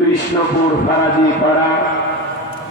কৃষ্ণপুর ফারাজি পাড়া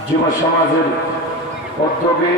যুব সমাজের উদ্যোগে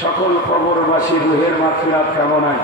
সকল কবরবাসী রুহের মাগফিরাত কামনায়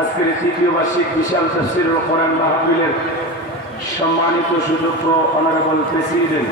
আজকের তৃতীয় বার্ষিক বিশাল তাফসীরুল কোরআন মাহফিলের সম্মানিত সুযোগ্য অনারেবল প্রেসিডেন্ট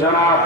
জনাব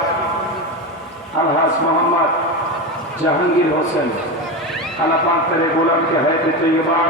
আলহাজ মোহাম্মদ জাহাঙ্গীর হোসেন আল্লাহ পাক তার গোলামকে হায়াতে তৈয়বা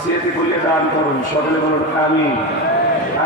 সিয়াতে বলে দান করুন, সকলে বলুন আমিন।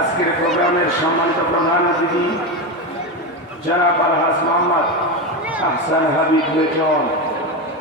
আজকের প্রোগ্রামের সম্মানিত প্রধান অতিথি জনাব আলহাজ মোহাম্মদ আহসান হাবিব বেতন,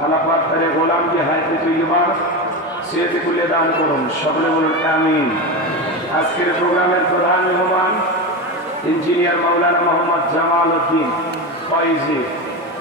আল্লাহ পাক তার গোলামকে হায়াতে তৈয়বা সিয়াতে বলে দান করুন, সকলে বলুন আমিন। আজকের প্রোগ্রামের প্রধান মেহমান ইঞ্জিনিয়ার মাওলানা মোহাম্মদ জামাল উদ্দিন ফয়েজি,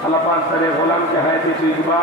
আল্লাহ পাক তার গোলামকে হায়াতে তৈয়বা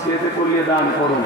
সিয়াতে বলে দান করুন।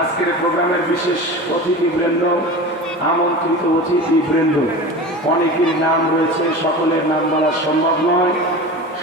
আজকের প্রোগ্রামের বিশেষ অতিথিবৃন্দ, আমন্ত্রিত অতিথিবৃন্দ, অনেকের নাম রয়েছে, সকলের নাম বলা সম্ভব নয়।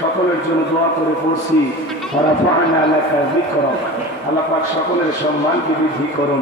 সকলের জন্য দোয়া করে পড়ছি, আল্লাহ পাক সকলের সম্মানকে বৃদ্ধি করুন,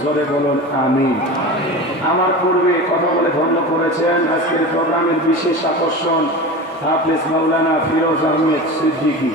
জোরে বলুন আমিন। আমার পূর্বে কথা বলে ধন্য করেছেন আজকের প্রোগ্রামের বিশেষ আকর্ষণ হাফেজ মাওলানা ফিরোজ আহমেদ সিদ্দিকী,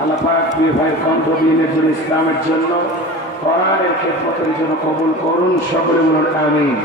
আল্লাহ পাক প্রিয় ভাইয়ের কণ্ঠবিহীনের জন্য, ইসলামের জন্য, কোরআনের খেদমতের জন্য কবুল করুন, সকলে বলুন আমিন।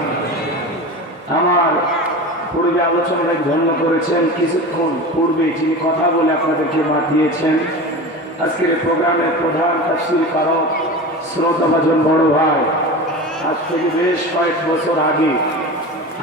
আমার পূর্বে আলোচনায় ধন্য করেছেন কিছুক্ষণ পূর্বে যিনি কথা বলে আপনাদেরকে মাতিয়েছেন, আজকের প্রোগ্রামের প্রধান তাফসীর কারক শ্রোতাভাজন বড় ভাই, আজ থেকে বেশ কয়েক বছর আগে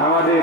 আমাদের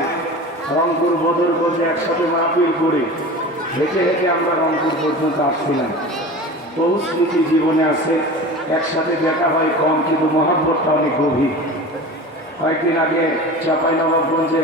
রংপুর বদরগঞ্জে একসাথে মাহফিল করে হেঁটে হেঁটে আমরা রংপুর পর্যন্ত আসছিলাম। বহু স্মৃতি জীবনে আছে, একসাথে দেখা হয় কম কিন্তু মহাব্বতটা অনেক গভীর। কয়েকদিন আগে চাঁপাইনবাবগঞ্জে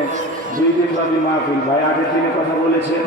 2 দিনব্যাপী মাহফিল, ভাই আগের দিনে কথা বলেছেন,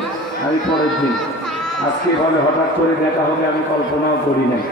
আমি পরের দিন। আজকে ভাবে হঠাৎ করে দেখা হবে আমি কল্পনাও করি নাই।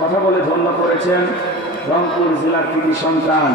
কথা বলে ধন্য করেছেন রংপুর জেলার কৃতি সন্তান,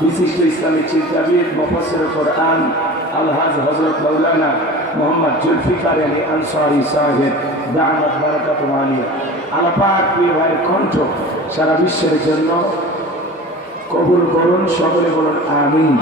বিশিষ্ট ইসলামী চিন্তাবিদ, মুফাসসির কোরআন আলহাজ হযরত মাওলানা মোহাম্মদ জুলফিকার আলী আনসারী সাহেব দামাত বারাকাতুহু আলিয়া। আল্লাহ পাক প্রিয় ভাইয়ের কণ্ঠ সারা বিশ্বের জন্য কবুল করুন, সকলে বলুন আমিন।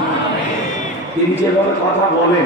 তিনি যেভাবে কথা বলেন,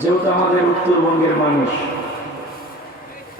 যেহেতু আমাদের উত্তরবঙ্গের মানুষ,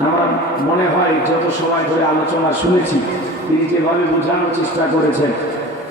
আমার মনে হয় যত সময় ধরে আলোচনা শুনেছি, তিনি যেভাবে বোঝানোর চেষ্টা করেছেন,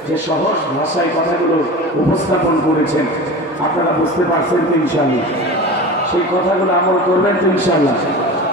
যে সহজ ভাষায় কথাগুলো উপস্থাপন করেছেন, আপনারা বুঝতে পারছেন তো ইনশাআল্লাহ? সেই কথাগুলো আমল করবেন তো ইনশাআল্লাহ?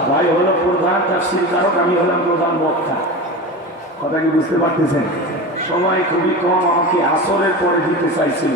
ভাই হলো প্রধান তাফসীর কারক, আমি হলাম প্রধান বক্তা। কথা কি বুঝতে পারতেছেন? সময় খুবই কম, আমাকে আসরের পরে দিতে চাইছিল।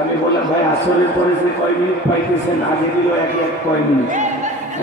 আমি বললাম ভাই আসরের পরে যে কয় মিনিট পাইতেছেন, আগে দিল এক কয় মিনিট,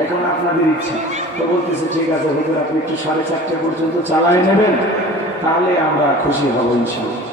এখন আপনাদের ইচ্ছা। তো বলতেছে ঠিক আছে হুজুর, আপনি একটু 4:30 পর্যন্ত চালায় নেবেন, তাহলে আমরা খুশি হব ইনশাআল্লাহ।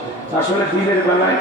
আসলে দিনের বেলায়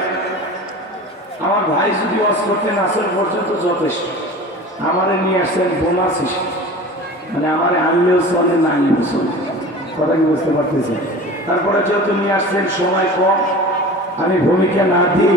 আমার ভাই যদি ওয়াজ করতেন আসর পর্যন্ত যথেষ্ট। আমারে নিয়ে আসছেন বোনাস হিসেবে, মানে আমারে আনলেও চলে, না আনলেও চলে। কথা কি বুঝতে পারতেছেন? তারপরে যেহেতু নিয়ে আসছেন সময় কম, আমি ভূমিকা না দিয়ে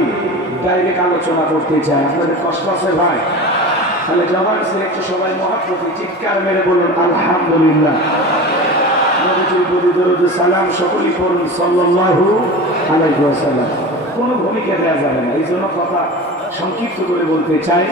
ডাইরেক্ট আলোচনা করতে চাই। আপনাদের কষ্ট আছে ভাই? তাহলে জবান সে একটু সবাই মহাপ্রতি চিৎকার মেরে বলুন আলহামদুলিল্লাহ। নবীজির প্রতি দরুদ সালাম সকলেই করুন সাল্লাল্লাহু আলাইহি ওয়াসাল্লাম। কোনো ভূমিকা দেওয়া যাবে না, এই জন্য কথা সংক্ষিপ্ত করে বলতে চাই।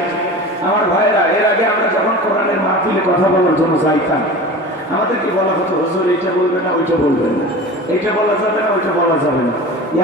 আমার ভাইরা, এর আগে আমরা যখন কোরআনের মাহফিলে কথা বলার জন্য যাইতাম, আমাদেরকে বলা হতো হুজুর এইটা বলবেন না, ওইটা বলবেন না, এইটা বলা যাবে না, ওইটা বলা যাবে না।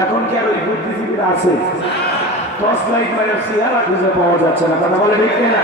এখন কি আর ওই বুদ্ধিজীবীরা আছে? টর্চ লাইট মারের চেহারা খুঁজে পাওয়া যাচ্ছে না। কথা বলে ঠিক না?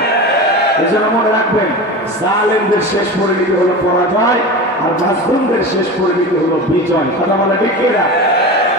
এই জন্য মনে রাখবেন, জালেমদের শেষ পরিণতি হলো পরাজয়, আর মাজলুমদের শেষ পরিণতি হলো বিজয়। কথা বলে ঠিক না?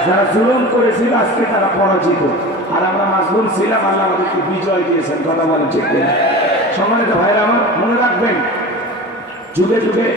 যারা জুলুম করেছিল আজকে তারা পরাজিত, আর আমরা মাজলুম ছিলাম, আল্লাহ আমাদেরকে বিজয় দিয়েছেন। কথা বলে ঠিক না? সম্মানিত ভাইরা আমার, মনে রাখবেন, যুগে যুগে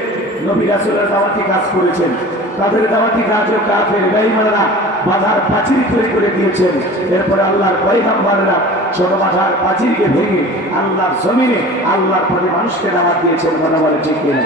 নবী রাসূলের দাওয়াতি কাজ করেছেন, তাদের দাওয়াতি কাজও কাফের বেঈমানরা বাধার প্রাচীর তৈরি করে দিয়েছেন। এরপরে আল্লাহর পয়গম্বররা ছোট বাধার প্রাচীরকে ভেঙে আল্লাহর জমিনে আল্লাহর প্রতি মানুষকে দাওয়াত দিয়েছেন। কথা বলে ঠিক কিনা?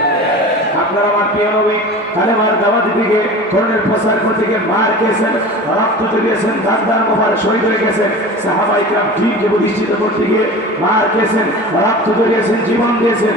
আপনারা আমার প্রিয় নবী কালেমার দাওয়াত দিকে কোরআনের প্রচার করতে গিয়ে মার খেয়েছেন, রক্ত ঝরিয়েছেন, দাঁত মোবারক শহীদ হয়ে গেছেন। সাহাবায়ে কেরাম দ্বীনকে প্রতিষ্ঠিত করতে গিয়ে মার খেয়েছেন, রক্ত ঝরিয়েছেন, জীবন দিয়েছেন।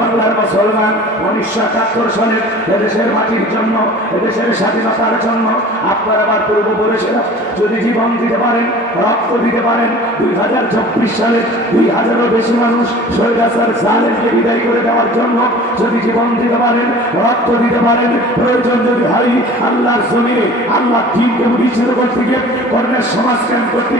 বাংলার মুসলমান 1971 সালে এদেশের মাটির জন্য, এদেশের স্বাধীনতার জন্য আপনার আবার পূর্বপুরুষেরা যদি জীবন দিতে পারেন, রক্ত দিতে পারেন। 2024 সালে 2000-এরও বেশি মানুষ স্বৈরাচার জালেমকে বিদায় করে দেওয়ার জন্য যদি জীবন দিতে পারেন, রক্ত দিতে পারেন, প্রয়োজন যদি হয় আল্লাহর জমিনে আল্লাহ দিনকে প্রতিষ্ঠিত করতে গিয়ে, কর্মের সমাজ ক্যাম্প করতে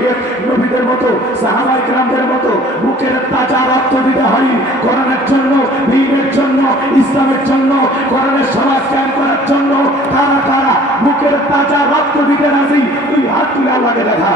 গিয়ে নবীদের মতো সাহাবায়ে কেরামদের মতো বুকের তাজা রক্ত দিতে হয় কোরআনের জন্য, দ্বীনের জন্য, ইসলামের জন্য, কোরআনের সমাজ ক্যাম্প করার জন্য। তারা তারা বুকের তাজা রক্ত দিতে রাজি, তুই হাত তুলে আল্লাহকে দেখা।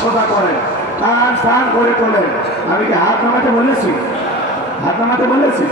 সোজা করেন, টান টান করে তোলেন। আমি কি হাত নামাতে বলেছি? হাত নামাতে বলেছি?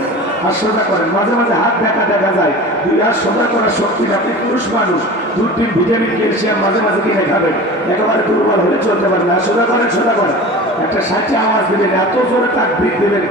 আর সোজা করেন। মাঝে মাঝে হাত দেখা দেখা যায়। 2 হাত সোজা করার শক্তি, আপনি পুরুষ মানুষ, 2-3 ভিটামিন ক্যালসিয়াম মাঝে মাঝে কিনে খাবেন, একেবারে দুর্বল হলে চলতে পারবে না। সোজা করেন, সোজা করেন। একটা সাথে আওয়াজ দিবেন, এত জোরে তাকবীর দিবেন,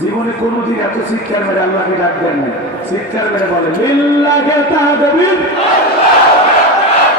জীবনে কোনোদিন এত চিৎকার মেরে আল্লাহকে ডাকবেন না। চিৎকার মেরে বলে লিল্লাহি তাকবীর,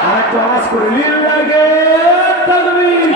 আর একটু আওয়াজ করে লিল্লাহি তাকবীর।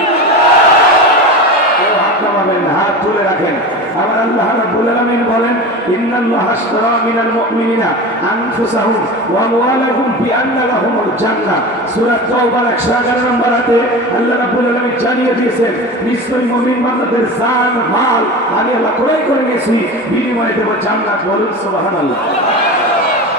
হাত নামাবেন, হাত তুলে রাখেন। আবার আল্লাহ রাব্বুল আলামিন বলেন ইন্নাল্লাহা আশতারা মিনাল মুমিনিনা আনফুসাহুম ওয়া আমওয়ালাহুম বিআন্না লাহুমুল জান্নাহ। সূরা তাওবার 111 নম্বর আয়াতে আল্লাহ রাব্বুল আলামিন জানিয়ে দিয়েছেন, নিশ্চয়ই মুমিন বান্দাদের জান মাল আমি আল্লাহ ক্রয় করে নিয়েছি, বিনিময়ে দেব জান্নাত। বলুন সুবহানাল্লাহ।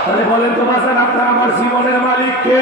তাহলে বলেন তো বাজান, আপনার আমার জীবনের মালিক কে?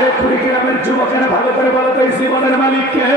এই কুড়িগ্রামের যুবকেরা ভালো করে বলো তো, এই জীবনের মালিক কে?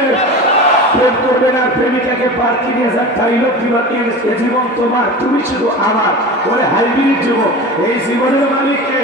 প্রেম করবে না, প্রেমিকাকে পার্কে নিয়ে যাক, চাইলো কিবা এ জীবন তোমার, তুমি শুধু আমার, বলে হাইব্রিড যুবক। এই জীবনের মালিক কে?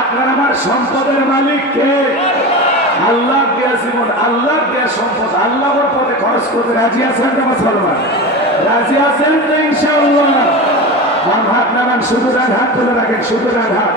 আপনার আমার সম্পদের মালিক কে? আল্লাহ দেয়া জীবন, আল্লাহ দেয়া সম্পদ, আল্লাহর পথে খরচ করতে রাজি আছেন তো মুসলমান? রাজি আছেন তো ইনশাআল্লাহ? হাত নামান, শুধু ডান হাত তুলে রাখেন, শুধু ডান হাত।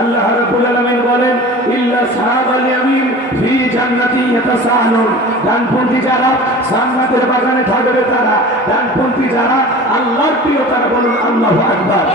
আল্লাহ রাব্বুল আলামিন বলেন ইল্লা সাহাবাল ইয়ামিন ফি জান্নাতি ইয়াতাসাআলুন। ডানপন্থী যারা জান্নাতের বাগানে থাকবে, তারা ডানপন্থী যারা আল্লাহর প্রিয়, তারা বলুন আল্লাহু আকবার।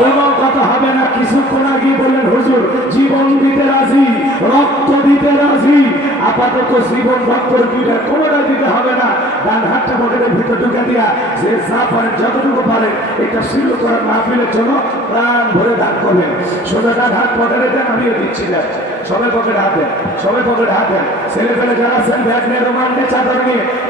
কোনো কথা হবে না। কিছুক্ষণ আগে বললেন হুজুর জীবন দিতে রাজি, রক্ত দিতে রাজি। আপাতত জীবন রক্ত দুইটা কোনোটা দিতে হবে না। ডান হাতটা পকেটের ভিতর ঢুকে দিয়া যে যা পারেন যতটুকু পারেন এটা শুরু করার মাহফিলের জন্য প্রাণ ভরে দান করবেন। সোজা ডান হাত পকেটে দেন, আমিও দিচ্ছি দেন। সবাই পকেটে হাত দেন, সবাই পকেটে হাত দেন। ছেলে পেলে যারা আছেন ব্যাগ নিয়ে, রোমান নিয়ে, চাদর নিয়ে,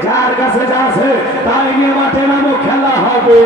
যার কাছে যা আছে তাই নিয়ে মাঠে নামো, খেলা হবে,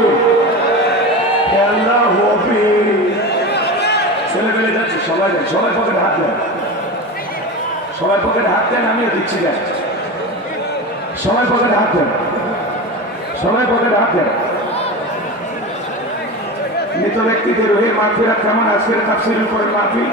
খেলা হবে। ছেলে পেলে যাচ্ছে, সবাই দেন, সবাই পকেটে হাত দেন, সবাই পকেটে হাত দেন, আমিও দিচ্ছি দেন। সবাই পকেটে হাত দেন, সবাই পকেটে হাত দেন। মৃত ব্যক্তিদের রুহের মাগফিরাত কেমন, আজকের তাফসীরের উপরের মাহফিল,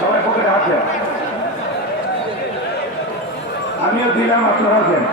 সবাই পকেটে হাত দেন। আমিও দিলাম, আপনারাও দেন।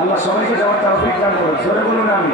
আল্লাহ সবাইকে যাওয়ার তৌফিক দান করুন। জোরে বলুন আমি,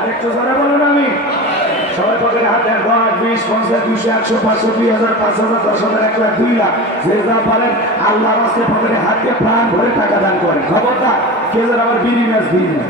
আরেকটু জোরে বলুন আমি। সবাই পকেটে হাত দেন। 10, 20, 50, 200, 100, 500, 2000, 5000, 10,000, 1 লাখ, 2 লাখ, যে যা পারেন আল্লাহর রাস্তায় পকেটে হাত দিয়ে প্রাণ ভরে টাকা দান করেন। খবরদার কেউ যেন আমার বিড়ি ম্যাচ দিই না।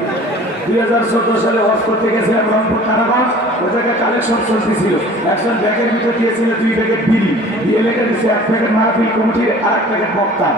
2014 সালে ওয়াজ করতে গেছিলাম রংপুর কারাগঞ্জ, ওই জায়গায় কালেকশন চলতেছিল। একজন ব্যাগের ভিতরে দিয়েছিল 2 প্যাকেট বিড়ি, দিয়ে লেখা দিচ্ছে 1 প্যাকেট মাহফিল কমিটির, আর 1 প্যাকেট বক্তা।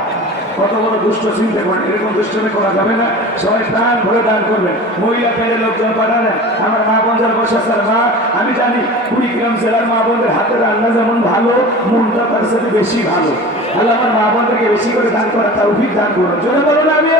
কত বড় দুষ্ট চিন্তা করেন, এরকম দুষ্টমি করা যাবে না। সবাই প্রাণ ভরে দান করবেন। মহিলা পেলে লোকজন পাঠালেন। আমার মা বোনদের বসে স্যার মা, আমি জানি কুড়িগ্রাম জেলার মা বোনদের হাতের রান্না যেমন ভালো, মনটা তার সাথে বেশি ভালো। আল্লাহ আমার মা বোনদেরকে বেশি করে দান করা তৌফিক দান করুন। জোরে বলুন আমি।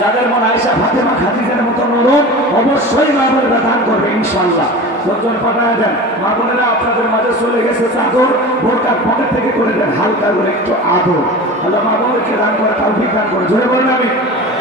যাদের মন আয়েশা ফাতেমা খাদিজার মতো নরম, অবশ্যই মা বোনেরা দান করবে ইনশাআল্লাহ। লোকজন পাঠায় দেন। মা বোনেরা আপনাদের মাঝে চলে গেছে চাদর, বোরকার পকেট থেকে করে দেন হালকা করে একটু আদর। আল্লাহ মা বোনকে দান করা তৌফিক দান করে। জোরে বলুন আমি।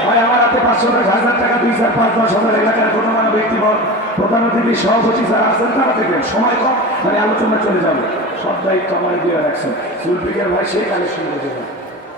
ভাই আমার হাতে 500 টাকা, 1000 টাকা, 2, 4, 5, 10 হাজার এলাকার গণ্যমান্য ব্যক্তিবর্গ, প্রধান অতিথি, সভাপতি যারা আছেন তারা দেখবেন। সময় কম, মানে আলোচনা চলে যাবে। সব দায়িত্ব আমার দিয়ে রাখছেন। সুলফিকার ভাই সেই কালেকশন করে দেবেন।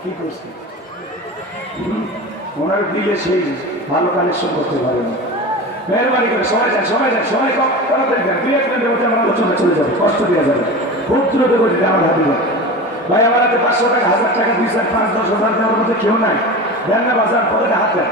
কি করছি ওনার দিলে সেই ভালো কালেকশন করতে পারে না। মেহরবানি করে সবাই যান, সবাই যান, সবাই কম তারা দেখবেন। 2-1 মিনিটের মধ্যে আমার আলোচনা চলে যাবে, কষ্ট দেওয়া যাবে। খুব দ্রুত গতিতে আমার হাতে দেন। ভাই আমার হাতে 500 টাকা, 1000 টাকা, 2, 4, 5, 10 হাজার দেওয়ার মধ্যে কেউ নাই। দেন না বাজার, পকেটে হাত দেন,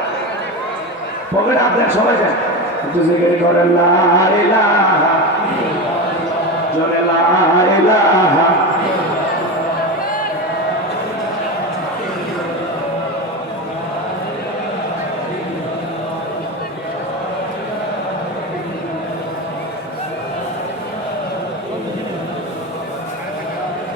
পকেটে হাত দেন, সবাই দেন। একটু জিকির করেন লা ইলাহা, জোরে লা ইলাহা।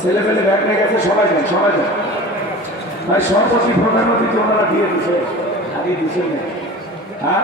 ছেলে পেলে ব্যাগ নিয়ে গেছে, সবাই যান সবাই যান ভাই। সভাপতি প্রধান অতিথি ওনারা দিয়ে দিচ্ছে, আগে দিচ্ছেন না। হ্যাঁ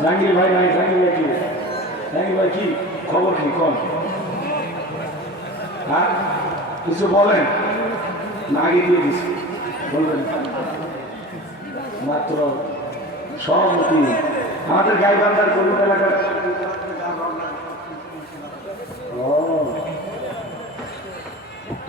জাহাঙ্গীর ভাই নাই, জাহাঙ্গীর ভাই কি, জাহাঙ্গীর ভাই কি খবর কি কম? হ্যাঁ কিছু বলেন না, আগে দিয়ে দিচ্ছি বলবেন মাত্র সভাপতি আমাদের গাইবান্ধার কলকাতা এলাকার।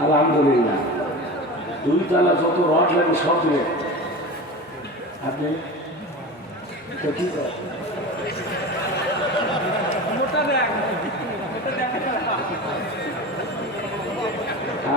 আলহামদুলিল্লাহ, 2 তলা যত রড লাগে সব দিয়ে আপনি তো কি করেন?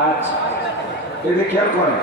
আচ্ছা এদের খেয়াল করেন,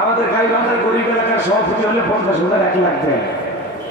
আমাদের গাইবান্ধার গরিব এলাকার সভাপতি হলে 50,000 1 লাখ দেয়।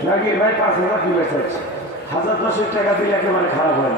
জাহাঙ্গীর ভাই 5,000 দিবে চাইছে, 1010 টাকা দিলে একেবারে খারাপ হয়।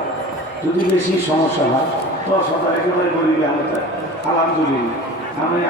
যদি বেশি সমস্যা হয় 10,000 একেবারে গরিবে আমাদের। আলহামদুলিল্লাহ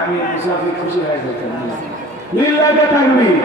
আমি মুসাফির খুশি হয়ে যেতাম। লিল্লাহে তাকবীর।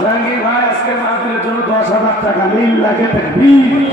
জাহাঙ্গীর ভাই আজকে মাহফিলের জন্য 10,000 টাকা। লিল্লাহে তাকবীর।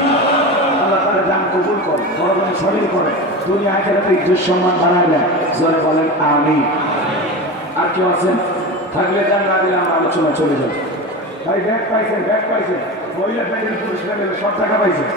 আল্লাহ তাআলা দান কবুল করে, বড় শরীর করে, দুনিয়া আখিরাতে ইজ্জত সম্মান বাড়ায় দেয়। জোরে বলেন আমিন। আর কেউ আছেন থাকলে যান, না দিলে আমরা আলোচনা চলে যাব। ভাই ব্যাগ পাইছেন, ব্যাগ পাইছেন, মহিলা প্যান্ডেল পুরস্কার পেলে সব টাকা পাইছেন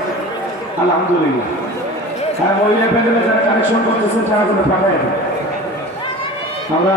আলহামদুলিল্লাহ। হ্যাঁ মহিলা প্যান্ডেলে যারা কানেকশন করতেছেন তারা কোনো পাঠায় দেন। আমরা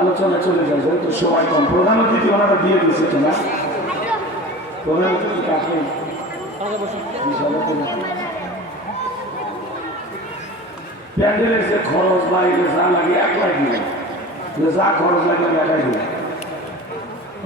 আলোচনা চলে যাই, যেহেতু সময় কম। প্রধান অতিথি ওনারা দিয়ে দিয়েছে কিনা? প্রধান অতিথি কাকে প্যান্ডেলের যে খরচ বা যা লাগে 1 লাখ দিলেন, যা খরচ লাগে আমি একাই দিলাম,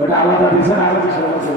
ওটা আলাদা দিচ্ছেন। আলাদা বিষয় আছে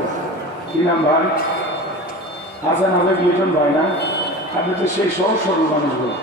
কি নাম ভাই? আছেন হবে দুজন ভাই না? আপনি তো সেই সহজ সরল মানুষগুলো,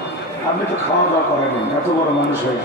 আপনি তো খাওয়া দাওয়া করাবেন, এত বড় মানুষ হয়ে।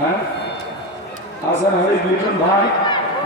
হ্যাঁ আছেন হবে দুজন ভাই,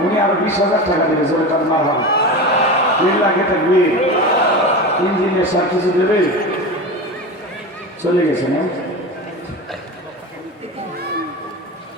উনি আরো 20,000 টাকা দেবে। জোরে তার মার হবে 3 লাখে থাকবে। ইঞ্জিনিয়ার সব কিছু দেবে। চলে গেছে না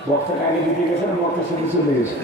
বক্তাকে আগে দিতে গেছেন, বক্তার সাথে চলে গেছে।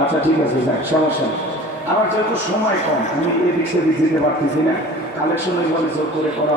আচ্ছা ঠিক আছে, যাক সমস্যা নেই। আমার যেহেতু সময় কম, আমি এদিক সেদিক দিতে পারতেছি না, কালেকশন ওইভাবে জোর করে করা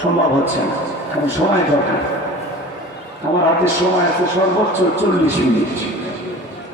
সম্ভব হচ্ছে না, কারণ সময় দরকার। আমার হাতে সময় আছে সর্বোচ্চ 40 মিনিট।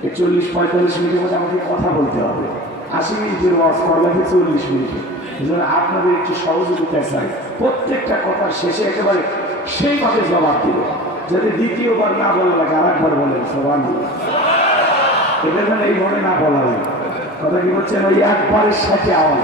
এই 40-45 মিনিটের মধ্যে আমাকে কথা বলতে হবে। 80 মিনিটের ওয়াজ করা লাগে 40 মিনিটে। এই জন্য আপনাদের একটু সহযোগিতা চাই। প্রত্যেকটা কথার শেষে একেবারে সেইভাবে জবাব দিব, যদি দ্বিতীয়বার না বলা লাগে আরেকবার বলেন সুবহানাল্লাহ। এটা যেন এই মনে না বলা লাগে। কথা কি বলছেন? ওই একবারের সাথে আওয়াজ,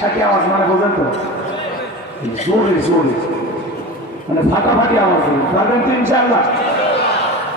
সাথে আওয়াজ মানে বোঝেন তো, জোরে জোরে মানে ফাটাফাটি আওয়াজ দেবেন, পারবেন তো ইনশাআল্লাহ?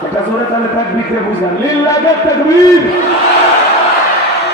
এটা জোরে তাহলে তাকবীর দিয়ে বুঝলেন। লিল্লাহি তাকবীর।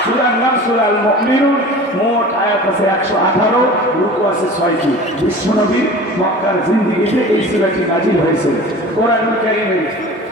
সূরার নাম সূরা আল মুমিনুন। মোট আয়াত আছে 118, রুকু আছে 6টি। বিশ্বনবীর মক্কার জিন্দেগিতে এই সূরাটি নাজিল হয়েছে। কোরআনুল কারীমের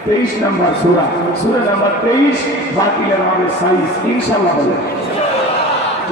23 নম্বর সূরা, সূরা নাম্বার 23। বাকিলের হবে 22 ইনশাআল্লাহ। বলেন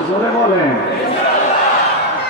জোরে বলেন।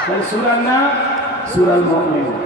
তাহলে সূরার নাম সূরা আল মুমিনুন।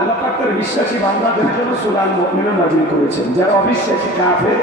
আল্লাহ পাকের বিশ্বাসী বান্দাদের জন্য সূরা আল মুমিনুন নাজিল করেছেন। যারা অবিশ্বাসী কাফের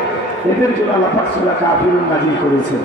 এদের জন্য আল্লাহ পাক সূরা কাফিরুন নাজিল করেছেন।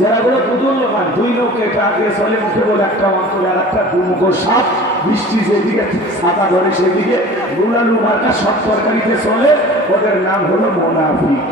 যারা বলে দুদুল্যমান, 2 নৌকে আগে চলে, মুখে বলে একটা অন্তরে আর একটা, দুমুখো সাপ, বৃষ্টি যেদিকে ছাতা ধরে সেদিকে, গুলালু মার্কা সব তরকারিতে চলে, ওদের নাম হলো মুনাফিক।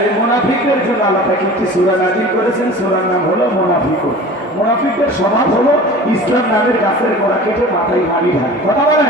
এই মুনাফিকদের জন্য আল্লাহ পাক একটি সূরা নাজিল করেছেন, সূরার নাম হলো মুনাফিকুন। মুনাফিকদের স্বভাব হলো ইসলাম নামের গাছের গোড়া কেটে মাথায় মারি ঢালে। কথা বলে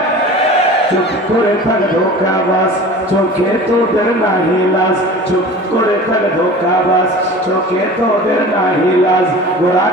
চুপ করে থাক ধোকাবাজ, চোখে তোদের নাহি লাজ। চুপ করে থাক ধোকাবাজ, চোখে তোদের নাহি লাজ। গোড়া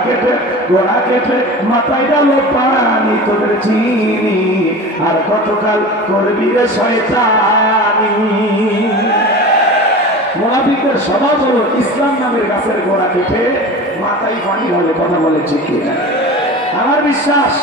কেটে মাথায় ডালো পানি, তোদের চিনি আর কতকাল করবি রে শয়তানি। মুনাফিকদের স্বভাব হলো ইসলাম নামের গাছের গোড়া কেটে মাথায় পানি ঢালে। কথা বলে ঠিক কিনা? আমার বিশ্বাস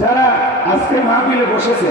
যারা আজকে মাহফিলে বসেছে,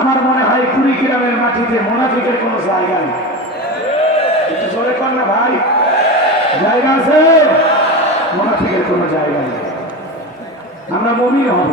আমার মনে হয় কুড়িগ্রামের মাটিতে মুনাফিকের কোনো জায়গা নেই। একটু জোরে কর না ভাই, জায়গা আছে? মুনাফিকের কোনো জায়গা নেই। আমরা মুমিন হব।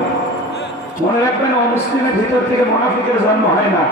মনে রাখবেন, অমুসলিমের ভিতর থেকে মুনাফিকের জন্ম হয় না,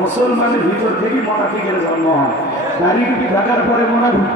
মুসলমানের ভিতর থেকে মুনাফিকের জন্ম হয়। দাড়ি টুপি থাকার পরে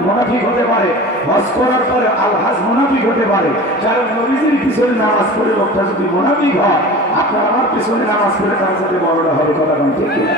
মুনাফিক হতে পারে, হজ করার পরে আলহাজ মুনাফিক হতে পারে। কারণ নবীজির পিছনে নামাজ পড়ে লোকটা যদি মুনাফিক হয়, আপনার আমার পিছনে নামাজ পড়ে তার সাথে বড়টা হবে, কথা বলতে ঠিক না?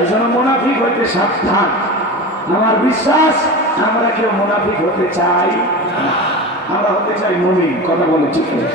এই জন্য মুনাফিক হইতে সাবধান। আমার বিশ্বাস আমরা কেউ মুনাফিক হতে চাই না, আমরা হতে চাই মুমিন, কথা বলে ঠিক না?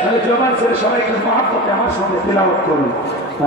তাহলে জবান ছেড়ে সবাই একটু মহাব্বতে আমার সঙ্গে তিলাওয়াত করুন।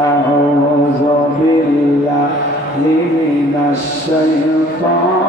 আউযু বিল্লাহি মিনাশ শাইতানির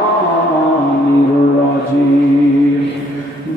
রাজীম।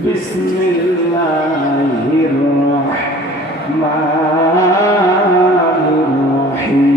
বিসমিল্লাহির রাহমানির রহিম।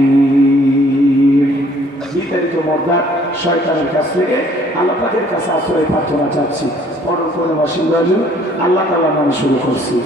বিতাড়িত মর্দার শয়তানের কাছ থেকে আল্লাহ পাকের কাছে আশ্রয় প্রার্থনা চাচ্ছি। পরম করে বাসিন্দাজু আল্লাহ তাআলার নামে শুরু করছি।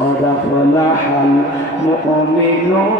قد أفلح المؤمنون।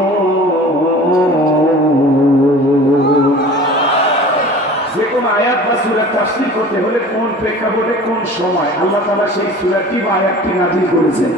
যে কোন আয়াত বা সূরা তাফসীর করতে হলে কোন প্রেক্ষাপটে কোন সময় আল্লাহ তাআলা সেই সূরাটি বা আয়াতটি নাযিল করেছেন,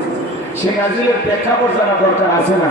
সেই নাযিলের প্রেক্ষাপট জানা দরকার আছে না?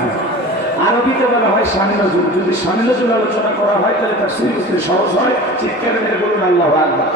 আরবিতে বলা হয় শানে নজুল। যদি শানে নজুল আলোচনা করা হয় তাহলে তাফসীর বুঝতে সহজ হয়। চিৎকার মেরে বলুন আল্লাহু আকবার।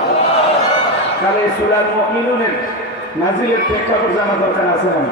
তাহলে সূরা মুমিনুনের নাযিলের প্রেক্ষাপট জানা দরকার আছে না?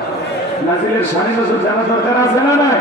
নাযিলের শানে নজুল জানা দরকার আছে না? না,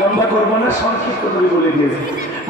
লম্বা করবো না, সংক্ষিপ্ত করে বলে দিয়েছি।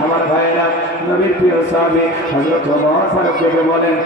আমার ভাইয়েরা, নবীর প্রিয় সাহাবী হযরত ওমর ফারুক বলেন,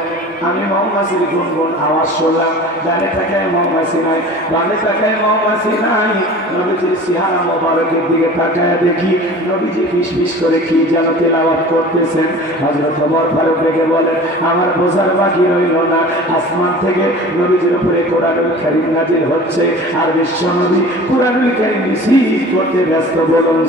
আমি মৌমাছির গুনগুন আওয়াজ শুনলাম। ডানে তাকায় মৌমাছি নাই, বামে তাকায় মৌমাছি নাই। নবীজির চেহারা মোবারকের দিকে তাকায় দেখি নবীজি ফিসফিস করে কি যেন তেলাওয়াত করতেছেন। হযরত ওমর ফারুক বলেন, আমার বোঝার বাকি রইল না, আসমান থেকে নবীজির উপরে কোরআনুল কারীম নাযিল হচ্ছে, আর বিশ্ব নবী কোরআনুল কারীম রিসিভ করতে ব্যস্ত। বলুন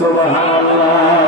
সুবহানাল্লাহ।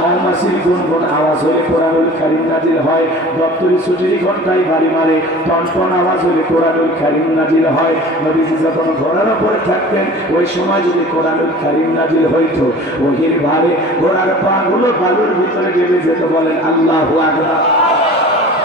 মৌমাছির গুনগুন আওয়াজ হলে কোরআনুল কারীম নাযিল হয়। দপ্তরি ছুটির ঘন্টায় বাড়ি মারে টনটন আওয়াজ হলে কোরআনুল কারীম নাযিল হয়। নবীজি যখন ঘোড়ার উপরে থাকতেন ওই সময় যদি কোরআনুল কারীম নাযিল হইতো, ওহির ভারে ঘোড়ার পা গুলো বালুর ভিতরে ডেবে যেত। বলেন আল্লাহু আকবার।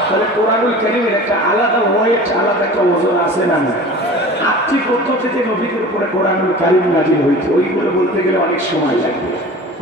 তাহলে কোরআনুল কারীমের একটা আলাদা ওয়েট, আলাদা একটা ওজন আছে না? না, আত্মিক পদ্ধতিতে নবীদের উপরে কোরআনুল কারীম নাযিল হইতো। ওইগুলো বলতে গেলে অনেক সময় লাগবে,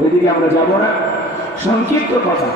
ওইদিকে আমরা যাব না। সংক্ষিপ্ত কথা,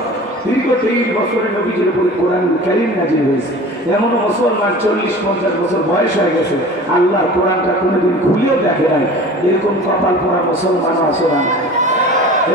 দীর্ঘ 23 বছরে নবীজির উপরে কোরআনুল কারীম নাযিল হয়েছে। এমন মুসলমান 40-50 বছর বয়স হয়ে গেছে, আল্লাহর কোরআনটা কোনোদিন খুলেও দেখে নাই। এরকম কপাল পড়া মুসলমানও আছে না?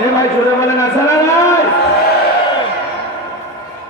এ ভাই জোরে বলেন আছে না? নাই।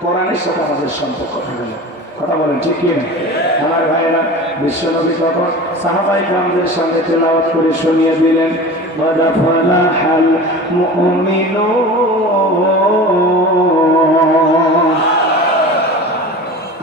কোরআনের সাথে আমাদের সম্পর্ক থাকে না, কথা বলেন ঠিক কি না? আমার ভাইয়েরা, বিশ্বনবী তখন সাহাবায়ে কেরামদের সামনে তেলাওয়াত করে শুনিয়ে দিলেন, قد أفلح المؤمنون।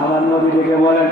আমার নবী ডেকে বলেন,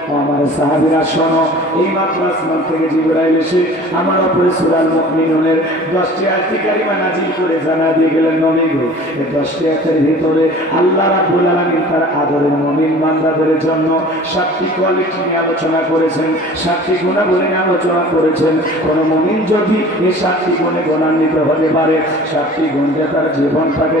আমার সাহাবীরা শোনো, এই মাত্র আসমান থেকে জিবরাইল এসে আমার উপরে সূরা মুমিনুনের 10টি আয়াত কারিমা নাযিল করে জানা দিয়ে গেলেন, নবী গো, এই 10টি আয়াতের ভিতরে আল্লাহ রাব্বুল আলামিন তার আদরের মুমিন বান্দাদের জন্য 7টি কোয়ালিটি নিয়ে আলোচনা করেছেন, 7টি গুণাবলী নিয়ে আলোচনা করেছেন। কোন মুমিন যদি এই 7টি গুণে গুণান্বিত হতে পারে, 7টি গুণ দিয়ে তার জীবনটাকে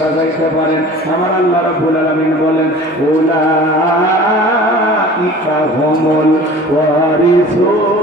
সাজাইতে পারেন, আমার আল্লাহ রাব্বুল আলামিন বলেন, উলাইকা হুমুল ওয়ারিসুন।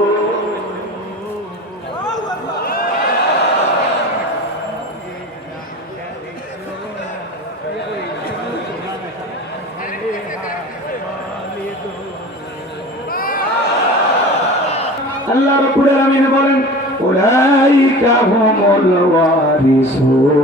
আল্লাহ রাব্বুল আলামিন বলেন, উলাইকা হুমুল ওয়ারিসুন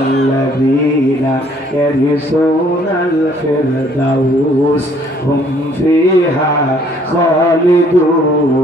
الذين يرثون الفردوس هم فيها خالدون।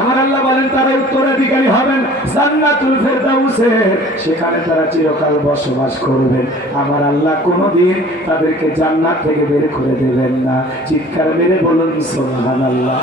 আমার আল্লাহ বলেন তারা উত্তরাধিকারী হবেন জান্নাতুল ফেরদাউসের, সেখানে তারা চিরকাল বসবাস করবেন। আমার আল্লাহ কোনোদিন তাদেরকে জান্নাত থেকে বের করে দেবেন না। চিৎকার মেরে বলুন সুবহানাল্লাহ।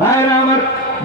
ভাইরা আমার,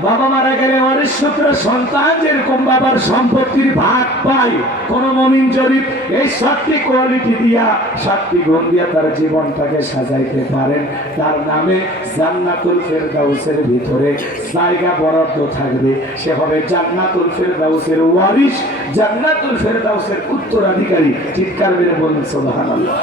বাবা মারা গেলে ওয়ারিশ সূত্রে সন্তান যেরকম বাবার সম্পত্তির ভাগ পায়, কোন মুমিন যদি এই 7টি কোয়ালিটি দিয়া 7টি গুণ দিয়া তার জীবনটাকে সাজাইতে পারেন, তার নামে জান্নাতুল ফেরদাউসের ভিতরে জায়গা বরাদ্দ থাকবে। সে হবে জান্নাতুল ফেরদাউসের ওয়ারিশ, জান্নাতুল ফেরদাউসের উত্তরাধিকারী। চিৎকার মেরে বলুন সুবহানাল্লাহ।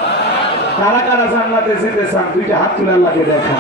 কারা কারা জান্নাতে যেতে চান? দুইটা হাত তুলে আল্লাহকে দেখা।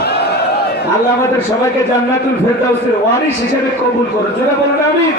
আল্লাহ আমাদের সবাইকে জান্নাতুল ফেরদাউসের ওয়ারিশ হিসেবে কবুল করুন। জোরে বলেন আমিন।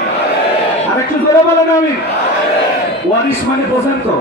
আরেকটু জোরে বলেন আমিন। ওয়ারিস মানে বোঝেন তো,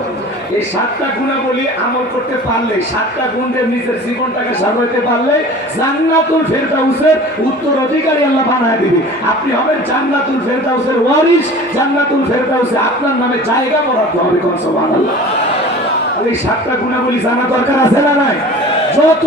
এই 7টা গুণাবলী আমল করতে পারলে, 7টা গুণ দিয়ে নিজের জীবনটাকে সাজাইতে পারলে জান্নাতুল ফেরদাউসের উত্তরাধিকারী আল্লাহ বানায় দিবে। আপনি হবেন জান্নাতুল ফেরদাউসের ওয়ারিস, জান্নাতুল ফেরদাউসে আপনার নামে জায়গা বরাদ্দ হবে। কোন সুবহানাল্লাহ। এই 7টা গুণাবলী জানা দরকার আছে না নাই? যত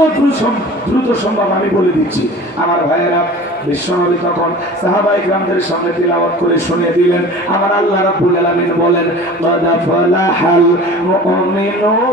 দ্রুত সম্ভব আমি বলে দিচ্ছি। আমার ভাইয়েরা, বিশ্বনবী তখন সাহাবায়ে কিরামদের সামনে তিলাওয়াত করে শুনিয়ে দিলেন। আমার আল্লাহ রাব্বুল আলামিন বলেন, ক্বাদ ফালাহাল মুমিনুন।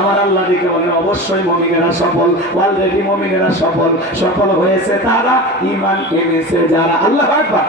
আমার আল্লাহ দিকে বলেন অবশ্যই মুমিনেরা সফল, অলরেডি মুমিনেরা সফল। সফল হয়েছে তারা ঈমান এনেছে যারা। আল্লাহু আকবার।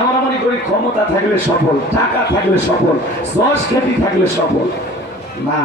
আমরা মনে করি ক্ষমতা থাকলে সফল, টাকা থাকলে সফল, যশ খ্যাতি থাকলে সফল না।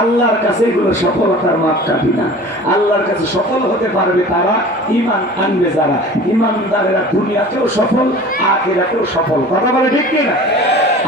আল্লাহর কাছে এগুলো সফলতার মাপকাঠি না। আল্লাহর কাছে সফল হতে পারবে তারা ঈমান আনবে যারা। ঈমানদারেরা দুনিয়াতেও সফল, আখিরাতেও সফল। কথা বলে ঠিক কি না?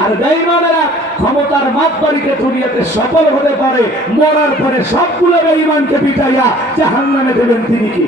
আর বেঈমানেরা ক্ষমতার মাপবাড়িতে দুনিয়াতে সফল হতে পারে, মরার পরে সবগুলো বেঈমানকে পিটাইয়া জাহান্নামে দেবেন তিনি কি?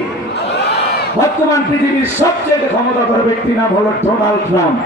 বর্তমান পৃথিবীর সবচেয়ে ক্ষমতাধর ব্যক্তি নাম হলো ডোনাল্ড ট্রাম্প।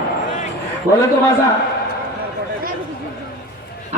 বলে তো বাজা,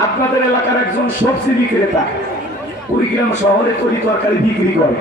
আপনাদের এলাকার একজন সবজি বিক্রেতা কুড়িগ্রাম শহরে তরি তরকারি বিক্রি করে।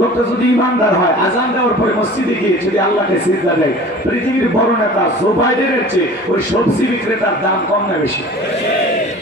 লোকটা যদি ইমানদার হয়, আজান দেওয়ার পরে মসজিদে গিয়ে যদি আল্লাহকে সিজদা দেয়, পৃথিবীর বড় নেতা জো বাইডেনের চেয়ে ওই সবজি বিক্রেতার দাম কম না বেশি?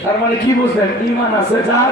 তার মানে কি বুঝলেন? ইমান আছে যার,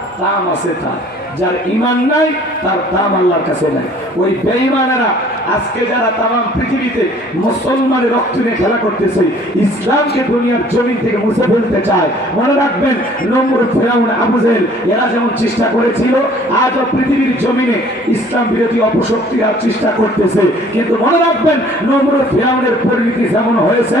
দাম আছে তার। যার ইমান নাই তার দাম আল্লাহর কাছে নাই। ওই বেঈমানেরা আজকে যারা তাম পৃথিবীতে মুসলমানের রক্ত নিয়ে খেলা করতেছে, ইসলামকে দুনিয়ার জমিন থেকে মুছে ফেলতে চায়। মনে রাখবেন, নমরুদ, ফিরাউন, আবু জেহেল এরা যেমন চেষ্টা করেছিল, আজও পৃথিবীর জমিনে ইসলাম বিরোধী অপশক্তি আর চেষ্টা করতেছে। কিন্তু মনে রাখবেন, নমরুদ, ফিরাউনের পরিণতি যেমন হয়েছে,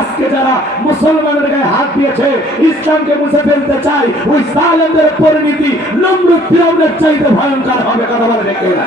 আজকে যারা মুসলমানের গায়ে হাত দিয়েছে, ইসলামকে মুছে ফেলতে চায়, ওই জালেমদের পরিণতি নমরুদ, ফিরাউনের চাইতে ভয়ঙ্কর হবে। কথা বলে দেখে না,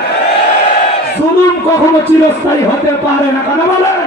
জুলুম কখনো চিরস্থায়ী হতে পারে না। কথা বলেন।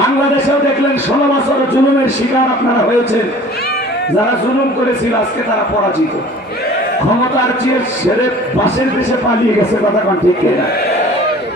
বাংলাদেশেও দেখলেন 16 বছর জুলুমের শিকার আপনারা হয়েছেন। যারা জুলুম করেছিল আজকে তারা পরাজিত, ক্ষমতার চেয়ে ছেড়ে পাশের দেশে পালিয়ে গেছে। কথা কোন ঠিক না?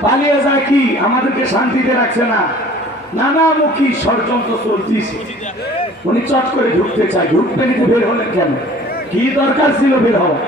পালিয়ে যায় কি? আমাদেরকে শান্তিতে রাখছে না, নানামুখী ষড়যন্ত্র চলতেছে। উনি চট করে ঢুকতে চায়, ঢুকতে নিতে বের হলেন কেন? কি দরকার ছিল বের হওয়া?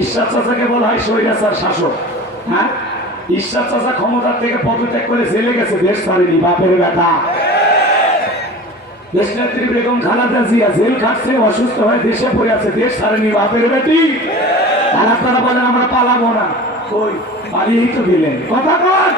ঈশ্বর চাচাকে বলা হয় স্বৈরাচার শাসক। হ্যাঁ, ঈশ্বর চাচা ক্ষমতার থেকে পদত্যাগ করে জেলে গেছে, দেশ ছাড়েনি। বাপের বেটা। দেশনেত্রী বেগম খালেদা জিয়া জেল খাটছে, অসুস্থ হয়ে দেশে পড়ে আছে, দেশ ছাড়েনি। বাপের বেটি। আর আপনারা বলেন আমরা পালাবো না। কই, পালিয়েই তো দিলেন। কথা কন।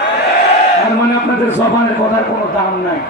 তার মানে আপনাদের জবানের কথার কোনো দাম নাই।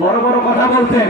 বড় বড় কথা বলতেন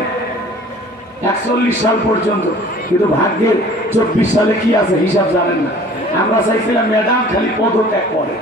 41 সাল পর্যন্ত, কিন্তু ভাগ্যের 24 সালে কি আছে হিসাব জানেন না। আমরা চাইছিলাম ম্যাডাম খালি পদত্যাগ করে।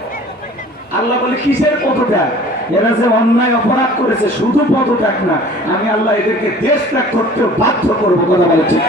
আল্লাহ বলে কিসের পদত্যাগ? এরা যে অন্যায় অপরাধ করেছে, শুধু পদত্যাগ না, আমি আল্লাহ এদেরকে দেশ ত্যাগ করতে বাধ্য করবো। কথা বলে ঠিক।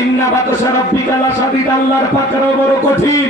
ইন্না বাতশা রাব্বিকা লাশাদীদ। আল্লাহর পাকড়াও বড় কঠিন।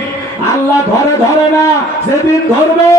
আল্লাহ ধরে ধরে না, যেদিন ধরবে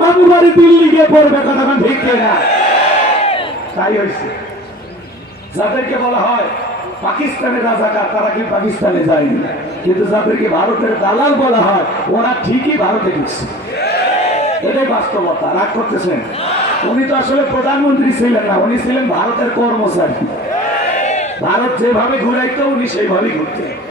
মামু বাড়ি দিল্লি গিয়ে পড়বে। কথা ঠিক না? তাই হয়েছে। যাদেরকে বলা হয় পাকিস্তানের রাজাকার, তারা কি পাকিস্তানে যায়নি, কিন্তু যাদেরকে ভারতের দালাল বলা হয়, ওরা ঠিকই ভারতে ঢুকছে। এটাই বাস্তবতা। রাগ করতেছেন? উনি তো আসলে প্রধানমন্ত্রী ছিলেন না, উনি ছিলেন ভারতের কর্মচারী। ভারত যেভাবে ঘুরাইতো উনি সেইভাবেই ঘুরতেন,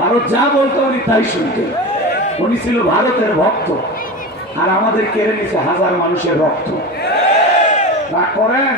ভারত যা বলতো উনি তাই শুনতেন। উনি ছিল ভারতের ভক্ত, আর আমাদের কেড়ে নিছে হাজার মানুষের রক্ত। রাগ করেন?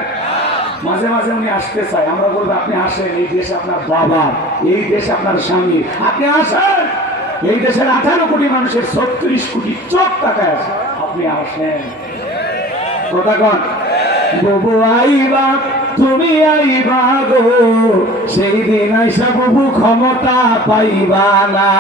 মাঝে মাঝে উনি আসতে চায়, আমরা বলবো আপনি আসেন, এই দেশ আপনার বাবার, এই দেশ আপনার স্বামী, আপনি আসেন। এই দেশের 18 কোটি মানুষের 36 কোটি চোখ তাকায় আছে, আপনি আসেন। কথা কন। বুবু আইবা, তুমি আইবা গো, সেই দিন আইসা বুবু ক্ষমতা পাইবা না।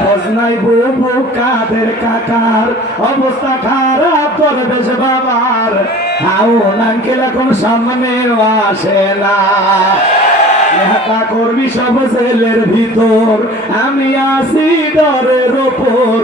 খোঁজ নাই বুবু কাদের কাকার, অবস্থা খারাপ দরবেশ বাবার, হাউন আঙ্কেল এখন সামনে আসে না। নেতা কর্মী সব জেলের ভিতর, আমি আসি ডরের ওপর,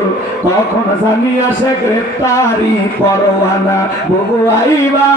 কখন জানি আসে গ্রেপ্তারি পরোয়ানা। বুবু আইবা,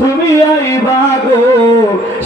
তুমি আইবা গো,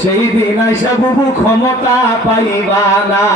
সেই দিন আইসা বুবু ক্ষমতা পাইবা না।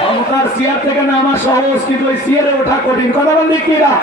ক্ষমতার চেয়ার থেকে নামা সহজ, কিন্তু ওই চেয়ারে ওঠা কঠিন। কথা বল কিরা?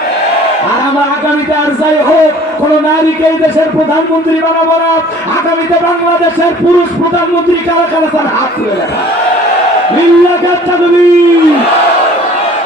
আর আমরা আগামীতে আর যাই হোক কোন নারীকে এই দেশের প্রধানমন্ত্রী বানাবো না। আগামীতে বাংলাদেশের পুরুষ প্রধানমন্ত্রী কারা কারা তার হাত তুলে দেখা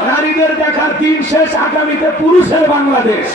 নারীদের দেখার দিন শেষ। আগামীতে পুরুষের বাংলাদেশ।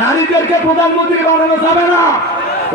নারীদেরকে প্রধানমন্ত্রী বানানো যাবে না।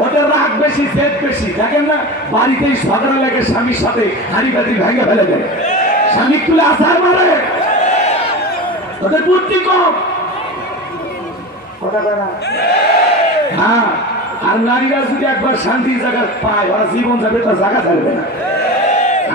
ওদের রাগ বেশি, জেদ বেশি। দেখেন না, বাড়িতেই ঝগড়া লাগে স্বামীর সাথে, হাড়ি বাড়ি ভেঙে ফেলে দেয়, স্বামী তুলে আসার মারে। ওদের বুদ্ধি কম। হ্যাঁ, আর নারীরা যদি একবার শান্তির জায়গা পায়, ওরা জীবন যাবে, তার জায়গা থাকবে না।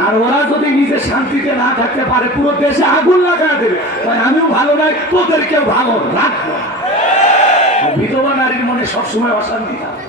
আর ওরা যদি নিজে শান্তিতে না থাকতে পারে, পুরো দেশে আগুন লাগায় দেবে। আমিও ভালো নাই, তোদের কেউ ভালো রাখবো। বিধবা নারীর মনে সবসময় অশান্তি থাকে।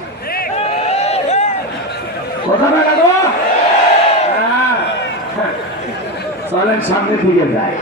কথা না গেল? চলেন সামনের দিকে যায়,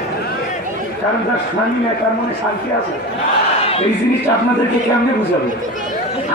কারণ তার স্বামী নেই, তার মনে শান্তি আছে। এই জিনিসটা আপনাদেরকে কেমনে বুঝাবে?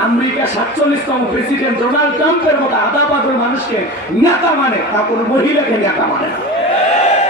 আমেরিকা 47তম প্রেসিডেন্ট ডোনাল্ড ট্রাম্পের মতো আধা পাগল মানুষকে নেতা মানে, তা কোনো মহিলাকে নেতা মানে না।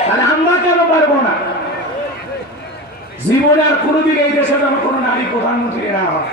তাহলে আমরা কেন পারবো না? জীবনে আর কোনোদিন এই দেশে যেন কোনো নারী প্রধানমন্ত্রী না হয়।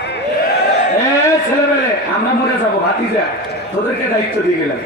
ছেলেবেলে আমরা মরে যাবো, ভাতিজা তোদেরকে দায়িত্ব দিয়ে গেলাম,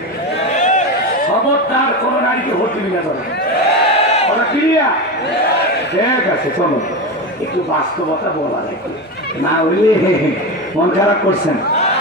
খবরদার কোনো নারীকে ভোট দিবি না। তোরা ওরা ক্লিয়ার? ঠিক আছে, চলো একটু বাস্তবতা বলা একটু না হইলে মন খারাপ করছেন।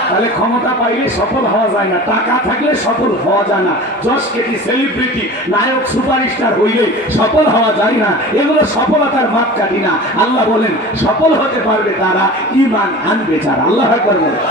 তাহলে ক্ষমতা পাইলে সফল হওয়া যায় না, টাকা থাকলে সফল হওয়া যায় না, যশ খ্যাতি, সেলিব্রিটি, নায়ক, সুপারস্টার হইলে সফল হওয়া যায় না। এগুলো সফলতার মাপকাঠি না। আল্লাহ বলেন সফল হতে পারবে তারা ঈমান আনবে যারা। আল্লাহ আকবার বলেন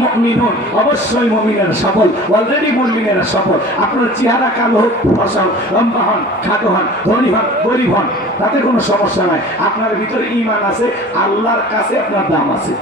মুমিনুন, অবশ্যই মুমিনেরা সফল। অলরেডি মুমিনেরা সফল। আপনার চেহারা কালো হোক, ফসল, লম্বা হন, খাটো হন, ধনী হন, গরিব হন, তাতে কোনো সমস্যা নাই। আপনার ভিতরে ঈমান আছে, আল্লাহর কাছে আপনার দাম আছে।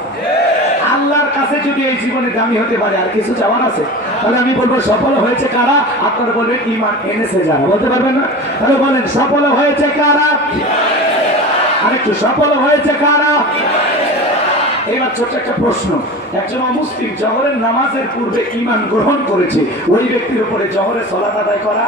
আল্লাহর কাছে যদি এই জীবনে দামি হতে পারে, আর কিছু চাওয়ার আছে? তাহলে আমি বলবো সফল হয়েছে কারা? আপনারা বলবেন ঈমান এনেছে যারা। বলতে পারবেন না? তাহলে বলেন সফল হয়েছে কারা? আরেকটু সফল হয়েছে কারা? এবার ছোট্ট একটা প্রশ্ন, একজন অমুসলিম জহরের নামাজের পূর্বে ঈমান গ্রহণ করেছে, ওই ব্যক্তির উপরে জহরের সালাত আদায় করা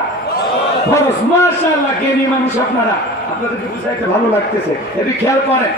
ফরজ। মাশাআল্লাহ, জ্ঞানী মানুষ আপনারা, আপনাদেরকে বুঝাইতে ভালো লাগতেছে। এটি খেয়াল করেন,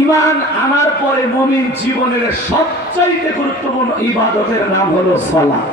ঈমান আনার পরে মুমিন জীবনের সবচাইতে গুরুত্বপূর্ণ ইবাদতের নাম হলো সালাত।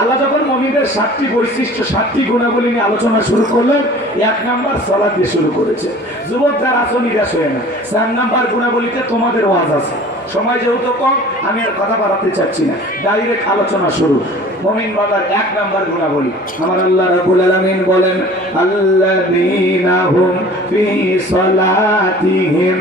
আল্লাহ যখন মুমিনদের 7টি বৈশিষ্ট্য, 7টি গুণাবলী নিয়ে আলোচনা শুরু করলেন, 1 নাম্বার সালাত দিয়ে শুরু করেছে। যুবক যারা আছো নিরাশ হয়ে না, 4 নাম্বার গুণাবলীতে তোমাদের ওয়াজ আছে। সময় যেহেতু কম, আমি আর কথা বাড়াতে চাচ্ছি না, ডাইরেক্ট আলোচনা শুরু। মুমিন বাবার 1 নাম্বার গুণাবলী, আমার আল্লাহ রাব্বুল আলামিন বলেন আল্লাযীনা হুম ফি সালাতিহিম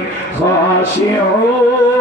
খাশিউন।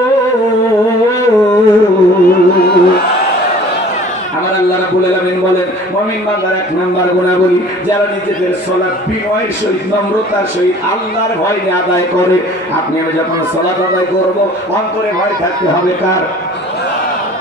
আমার আল্লাহ রাব্বুল আলামিন বলেন মুমিন বান্দার 1 নাম্বার গুণাবলী, যারা নিজেদের সালাত বিনয়ের সহিত, নম্রতার সহিত, আল্লাহর ভয় নিয়ে আদায় করে। আপনি আমি যখন সালাত আদায় করব, অন্তরে ভয় থাকতে হবে কার?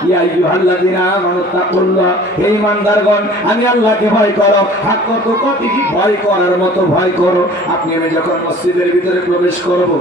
ইয়া আইয়ুহাল্লাযীনা আমানু তাকুল্লাহ, হে ঈমানদারগণ আমি আল্লাহকে ভয় করো, হাক্কা তুকাতিহি, ভয় করার মতো ভয় করো। আপনি আমি যখন মসজিদের ভিতরে প্রবেশ করব,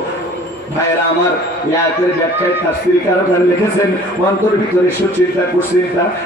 ভাইরা আমার, আয়াতের ব্যাখ্যায় তাফসীরকাররা লিখেছেন অন্তর ভিতরে সুচিন্তা,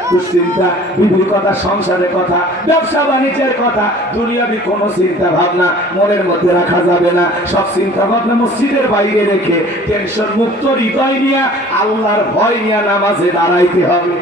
কুশ্চিন্তা, বিভিন্ন কথা, সংসারের কথা, ব্যবসা বাণিজ্যের কথা, দুনিয়াবি কোনো চিন্তা ভাবনা মনের মধ্যে রাখা যাবে না। সব চিন্তা ভাবনা মসজিদের বাইরে রেখে টেনশন মুক্ত হৃদয় নিয়ে, আল্লাহর ভয় নিয়ে নামাজে দাঁড়াইতে হবে।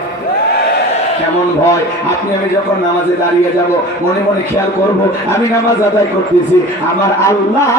কেমন ভয়? আপনি আমি যখন নামাজে দাঁড়িয়ে যাব, মনে মনে খেয়াল করব আমি নামাজ আদায় করতেছি, আমার আল্লাহ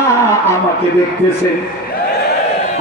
আমাকে দেখতেছেন।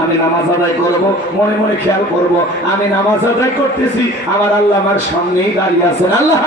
আমি নামাজ আদায় করব, মনে মনে খেয়াল করব আমি নামাজ আদায় করতেছি, আমার আল্লাহ আমার সামনেই দাঁড়িয়ে আছেন। আল্লাহ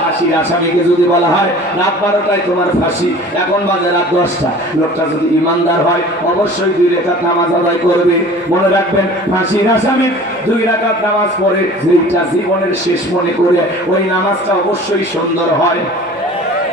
ফাঁসির আসামিকে যদি বলা হয় রাত 12টায় তোমার ফাঁসি, এখন বাজে রাত 10টা, লোকটা যদি ইমানদার হয় অবশ্যই 2 রাকাত নামাজ আদায় করবে। মনে রাখবেন, ফাঁসির আসামি 2 রাকাত নামাজ পড়ে যেটা জীবনের শেষ মনে করে, ওই নামাজটা অবশ্যই সুন্দর হয়।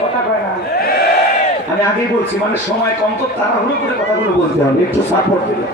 কথা কয় না? আমি আগেই বলছি, মানে সময় কম, তো তাড়াহুড়ো করে কথাগুলো বলতে হবে, একটু সাপোর্ট দিলে।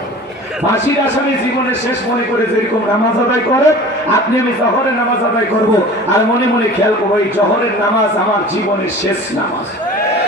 ফাঁসির আসামি জীবনের শেষ মনে করে যেরকম নামাজ আদায় করে, আপনি আমি জহরের নামাজ আদায় করব, আর মনে মনে খেয়াল করবো এই জহরের নামাজ আমার জীবনের শেষ নামাজ,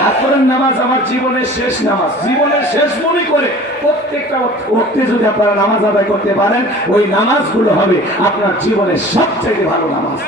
আসরের নামাজ আমার জীবনের শেষ নামাজ। জীবনের শেষ মনে করে প্রত্যেকটা ওয়াক্তে যদি আপনারা নামাজ আদায় করতে পারেন, ওই নামাজগুলো হবে আপনার জীবনের সবচেয়ে ভালো নামাজ।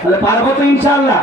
তাহলে পারবো তো ইনশাআল্লাহ?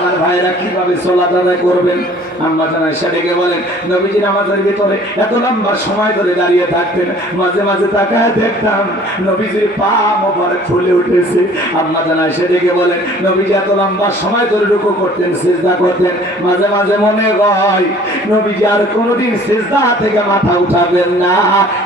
আমার ভাইরা কিভাবে সালাত আদায় করবেন? আম্মা জান আয়েশা ডেকে বলেন, নবীজি নামাজের ভিতরে এত লম্বা সময় ধরে দাঁড়িয়ে থাকতেন, মাঝে মাঝে তাকায় দেখতাম নবীজির পা মোবারক ফুলে উঠেছে। আম্মা জান আয়েশা ডেকে বলেন, নবীজি এত লম্বা সময় ধরে রুকু করতেন, সিজদা করতেন, মাঝে মাঝে মনে হয় নবীজি আর কোনোদিন সিজদা থেকে মাথা উঠাবেন না।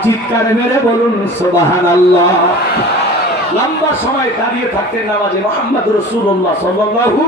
চিৎকার মেরে বলুন সুবহানাল্লাহ। লম্বা সময় দাঁড়িয়ে থাকতেন নামাজে মুহাম্মদ রাসূলুল্লাহ সাল্লাল্লাহু,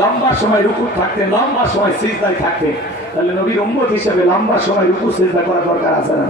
লম্বা সময় রুকু থাকতেন, লম্বা সময় সিজদায় থাকতেন। তাহলে নবীর উম্মত হিসেবে লম্বা সময় রুকু সিজদা করা দরকার আছে না?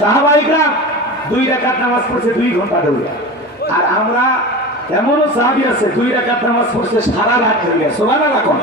সাহাবায়ে কেরাম 2 রাকাত নামাজ পড়ছে 2 ঘন্টা ধরে, আর আমরা এমনও সাহাবী আছে 2 রাকাত নামাজ পড়ছে সারা রাত ধরে। সুবহানাল্লাহ কোন?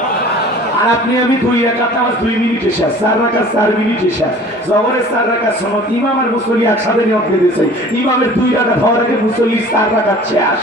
আর আপনি আমি 2 রাকাত নামাজ 2 মিনিটে শেষ, 4 রাকাত 4 মিনিটে শেষ। জোহরের 4 রাকাত সুন্নাত, ইমাম আর মুসল্লি একসাথে নিয়ত করে দিয়েছে, ইমামের 2 রাকাত হওয়ার আগে মুসল্লি 4 রাকাত শেষ।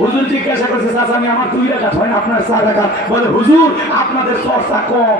হুজুর জিজ্ঞাসা করছে, চাচা আমি আমার 2 রাকাত হয় না, আপনার 4 রাকাত। বলে হুজুর আপনাদের চর্চা কম।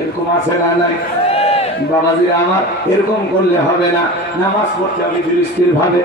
এরকম আছে না? নাই বাবাজিরা আমার, এরকম করলে হবে না, নামাজ পড়তে হবে ধীর ভাবে।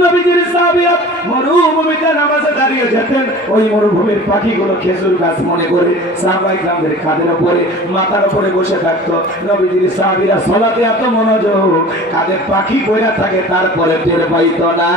নবীজির সাহাবীরা মরুভূমিতে নামাজে দাঁড়িয়ে যেতেন, ওই মরুভূমির পাখিগুলো খেজুর গাছ মনে করে সাহাবায়ে কেরামদের কাঁধের উপরে মাথার উপরে বসে থাকতো। নবীজির সাহাবীরা সালাতে এত মনোযোগ, কাঁধে পাখি বইরা থাকে তারপরে টের পাইতো না।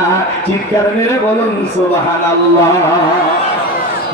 চিৎকার মেরে বলুন সুবহানাল্লাহ।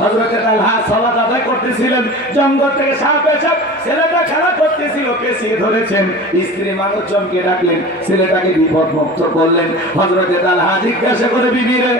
হযরতে তালহা সালাত আদায় করতেছিলেন, জঙ্গল থেকে সাপ এসে ছেলেটা খেলা করতেছিল, পেছিয়ে ধরেছেন, স্ত্রী মানুষজনকে ডাকলেন, ছেলেটাকে বিপদ মুক্ত করলেন। হযরতে তালহা জিজ্ঞাসা করে, বিবি রে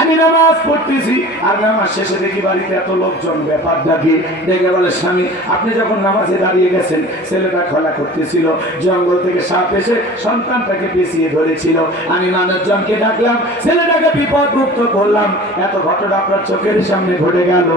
আমি নামাজ পড়তেছি আর নামাজ শেষে দেখি বাড়িতে এত লোকজন, ব্যাপারটা কি? দেখে বলে, স্বামী আপনি যখন নামাজে দাঁড়িয়ে গেছেন, ছেলেটা খেলা করতেছিল, জঙ্গল থেকে সাপ এসে সন্তানটাকে পেছিয়ে ধরেছিল, আমি মানুষজনকে ডাকলাম, ছেলেটাকে বিপদ মুক্ত করলাম, এত ঘটনা আপনার চোখের সামনে ঘটে গেল,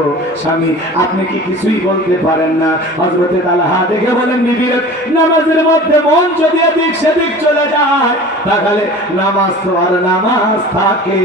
স্বামী আপনি কি কিছুই বলতে পারেন না? হযরতে তালহা দেখে বলেন, বিবি রে নামাজের মধ্যে মন যদি এদিক সেদিক চলে যায়, তাহলে নামাজ তো আর নামাজ থাকে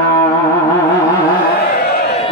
না।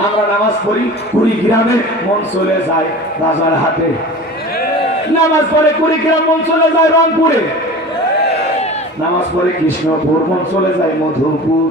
আমরা নামাজ পড়ি কুড়িগ্রামে, মন চলে যায় রাজার হাটে, নামাজ পড়ে কুড়িগ্রাম, মন চলে যায় রংপুরে, নামাজ পড়ে কৃষ্ণপুর, মন চলে যায় মধুপুর।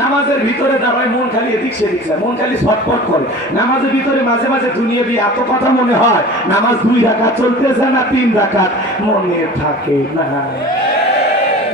নামাজের ভিতরে দাঁড়ায় মন খালি এদিক সেদিক যায়, মন খালি ছটফট করে। নামাজের ভিতরে মাঝে মাঝে দুনিয়াবি এত কথা মনে হয়, নামাজ 2 রাকাত চলতেছে না 3 রাকাত, মনে থাকে না।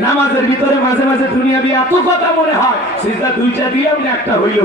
নামাজের ভিতরে মাঝে মাঝে দুনিয়াবি এত কথা মনে হয়, সিজদা 2টা দিলাম না একটা হইল,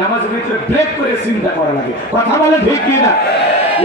নামাজের ভিতরে ব্রেক করে চিন্তা করা লাগে, কথা বলে ঠিক কি না?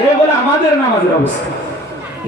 এ বলে আমাদের নামাজের অবস্থা।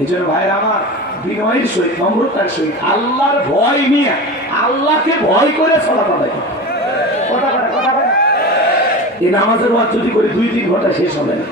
এই জন্য ভাইরা আমার, বিনয়ের সহিত নম্রতার সহিত আল্লাহর ভয় নিয়ে, আল্লাহকে ভয় করে চলা পালাই। কথা বলে এই নামাজের ওয়াজ যদি করে 2-3 ঘন্টা শেষ হবে না।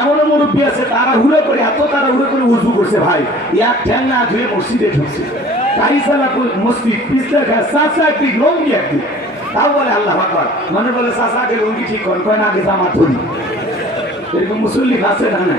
এমনও মুরব্বী আছে তাড়াহুড়ো করে, এত তাড়াহুড়ো করে উজু করছে, ভাই এক ঠ্যাং না ধুয়ে মসজিদে ঢুকছে, মসজিদ পিছলে চাচা একদিক লঙ্গি একদিক, তাও বলে আল্লাহ আকবার, মানে বলে চাচা আগে লঙ্গি ঠিক করেন, কয় না আগে জামা ধরি। এরকম মুসল্লি আছে না? না,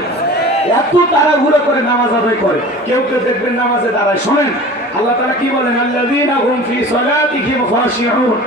এত তাড়াহুড়ো করে নামাজ আদায় করে। কেউ কেউ দেখবেন নামাজে দাঁড়ায়, শোনেন আল্লাহ তাআলা কি বলেন, আল্লাযীনা হুম ফি সালাতিহিম খাশিউন,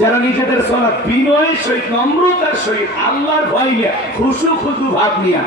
যারা নিজেদের সালাত বিনয়ের সহিত নম্রতার সহিত আল্লাহর ভয় নিয়ে খুশু খুশু ভাব নিয়ে।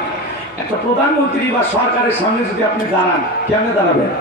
একটা প্রধানমন্ত্রী বা সরকারের সামনে যদি আপনি দাঁড়ান, কেমনে দাঁড়াবেন?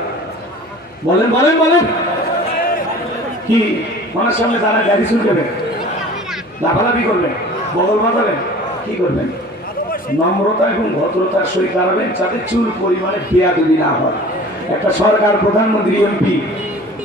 বলেন বলেন বলেন, কি ওনার সামনে দাঁড়ায় গাড়ি চুলকেবেন, লাফালাফি করবেন, বদল বাজাবেন, কি করবেন? নম্রতা এবং ভদ্রতার সহিত দাঁড়াবেন, যাতে চুল পরিমাণে বেয়াদবি না হয়। একটা সরকার, প্রধানমন্ত্রী, এমপি,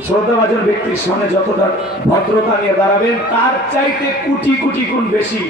শ্রদ্ধাভাজন ব্যক্তির সামনে যতটা ভদ্রতা নিয়ে দাঁড়াবেন, তার চাইতে কোটি কোটি গুণ বেশি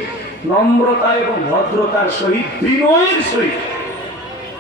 নম্রতা এবং ভদ্রতার সহিত বিনয়ের সহিত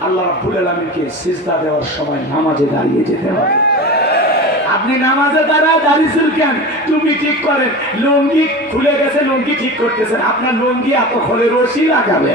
আল্লাহ রাব্বুল আলামিনকে সিজদা দেওয়ার সময় নামাজে দাঁড়িয়ে যেতে হবে। আপনি নামাজে দাঁড়িয়েছেন কেন? তুমি ঠিক করেন, লুঙ্গি খুলে গেছে, লুঙ্গি ঠিক করতেছেন, আপনার লুঙ্গি এত খোলে রশি লাগাবে।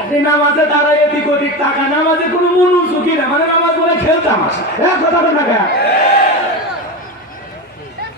আপনি নামাজে দাঁড়ায় এদিক ওদিক টাকা, নামাজে কোনো মনোযোগী না, মানে নামাজ বলে খেলতাম আসা, এক কথা না কেন?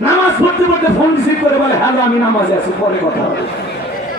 নামাজ পড়তে পড়তে ফোন রিসিভ করে বলে, হ্যালো আমি নামাজে আছি, পরে কথা হবে।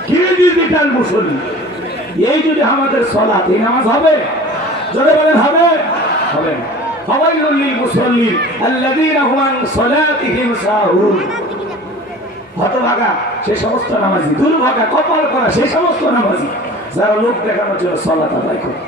কি ডিজিটাল মুসল্লি! এই যদি আমাদের সালাত, এই নামাজ হবে? জোরে বলেন হবে? হবে না। ফাওয়াইলুল লিল মুসাল্লিন আল্লাযীনা হুম আন সালাতিহিম সাহুন। হতভাগা সেই সমস্ত নামাজি, দুর্ভাগা কপাল করা সেই সমস্ত নামাজি যারা লোক দেখানোর জন্য সালাত আদায় করে।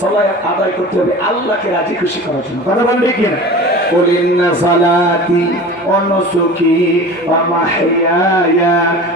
সালাত আদায় করতে হবে আল্লাহকে রাজি খুশি করার জন্য, কথা বলেন ঠিক না? قل إن صلاتي ونسكي ومحياي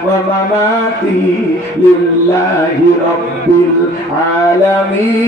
ومماتي لله رب العالمين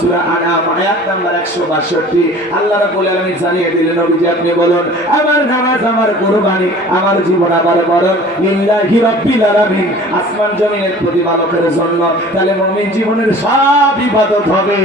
সূরা আনাম আয়াত নাম্বার 162 আল্লাহ রাব্বুল আলামিন জানিয়ে দিলেন নবীজি আপনি বলুন আমার নামাজ আমার কুরবানি আমার জীবন আমার মরণ লিল্লাহি রাব্বিল আলামিন আসমান জমিনের প্রতিপালকের জন্য তাহলে মুমিন জীবনের সব ইবাদত হবে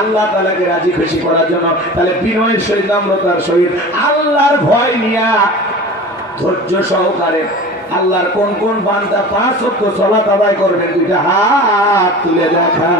আল্লাহ তাআলাকে রাজি খুশি করার জন্য তাহলে বিনয়ের সহিত নম্রতার সহিত আল্লাহর ভয় নিয়া ধৈর্য সহকারে আল্লাহর কোন কোন বান্দা পাঁচ ওয়াক্ত সালাত আদায় করবেন দুইটা হাত তুলে দেখা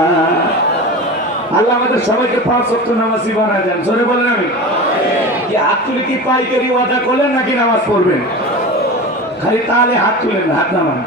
আল্লাহ আমাদের সবাইকে পাঁচ ওয়াক্ত নামাজি বানায় দেন জোরে বলেন আমি কি হাত তুলে কি পাইকারি ওয়াদা করলেন নাকি নামাজ পড়বেন খালি তাহলে হাত তুলেন হাত নামান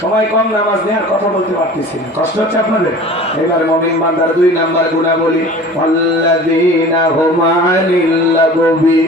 সময় কম নামাজ নেওয়ার কথা বলতে পারতেছি না কষ্ট হচ্ছে আপনাদের এবার মুমিন বান্দার 2 নাম্বার গুণাবলী আল্লাযীনা হুম আনিল লাগবি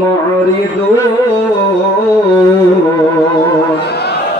মুরিদুন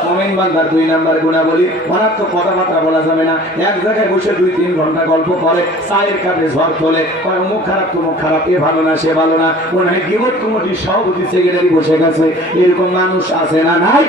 মুমিন বান্দার 2 নাম্বার গুণাবলী মারাত্মক কথাবার্তা বলা যাবে না এক জায়গায় বসে 2-3 ঘন্টা গল্প করে চায়ের কাপে ঝড় তোলে কয় মুখ খারাপ তো মুখ খারাপ এ ভালো না সে ভালো না মনে হয় গীবত কমিটির সভাপতি সেক্রেটারি বসে গেছে এরকম মানুষ আছে না নাই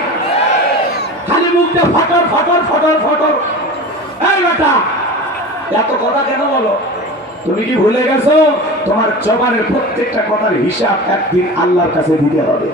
খালি মুখটা ফটর ফটর ফটর ফটর এই বেটা এত কথা কেন বলো তুমি কি ভুলে গেছো তোমার জবানের প্রত্যেকটা কথার হিসাব একদিন আল্লাহর কাছে দিতে হবে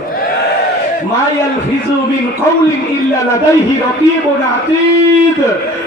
মায়াল ফিজু বিন কাউলিন ইল্লা লাদাইহি রাকিবুন আতীদ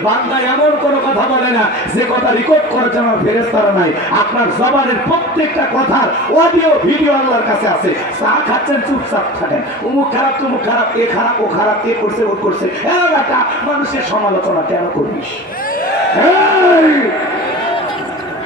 বান্দা এমন কোন কথা বলে না যে কথা রেকর্ড করার জন্য ফেরেশতারা নাই আপনার জবানের প্রত্যেকটা কথার অডিও ভিডিও আল্লাহর কাছে আছে চা খাচ্ছেন চুপচাপ থাকেন অমুক খারাপ তমুক খারাপ এ খারাপ ও খারাপ এ করছে ও করছে এ বেটা মানুষের সমালোচনা কেন করিস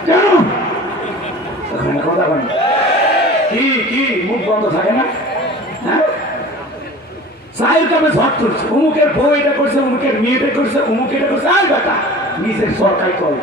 কেন ওখানে কথা বলেন কি মুখ বন্ধ থাকে না হ্যাঁ চায়ের কাপে ঝড় করছে অমুকের বউ এটা করছে অমুকের মেয়েটা করছে অমুক এটা করছে আর বেটা নিজের সরকার করে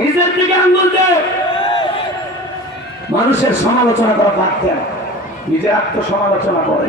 নিজের দিকে আঙ্গুল দে মানুষের সমালোচনা করা বাদ দেন নিজের আত্মসমালোচনা করে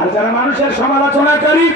আর যারা মানুষের সমালোচনাকারী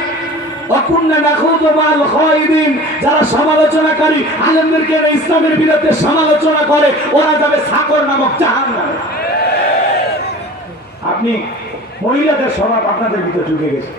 যারা সমালোচনাকারী আলেমদেরকে ইসলামের বিরুদ্ধে সমালোচনা করে ওরা যাবে সাকর নামক জাহান্নামে আপনি মহিলাদের স্বভাব আপনাদের ভিতরে ঢুকে গেছে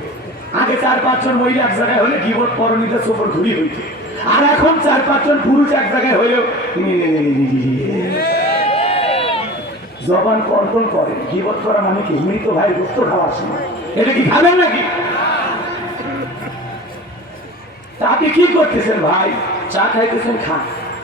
আগে 4-5 জন মহিলা এক জায়গায় হলে গীবত পরনিতে চোপড় ঘুরি হইতে আর এখন 4-5 জন পুরুষ এক জায়গায় হলেও জবান কন্ট্রোল করে গীবত করা মানে কি মৃত ভাই গুপ্ত খাওয়ার সময় এটা কি খাবেন নাকি আপনি কি করতেছেন ভাই চা খাইতেছেন খান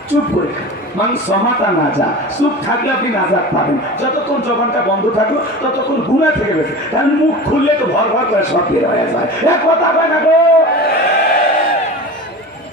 চুপ করে খান মানুষ সমাতা না যা চুপ থাকলে আপনি নাজাত পাবেন যতক্ষণ জবানটা বন্ধ থাকলো ততক্ষণ গুণা থেকে গেছে কারণ মুখ খুললে তো ভর ভর করে সব বের হয়ে যায় এক কথা কয় না গো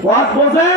ওয়াজ বোঝে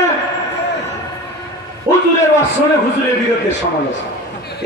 হুজুরের ওয়াজ শুনে হুজুরের বিরুদ্ধে সমালোচনা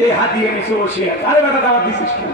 এই হাত দিয়ে নিচে বসিয়ে আরে বেটা দাওয়াত দিছিস কেন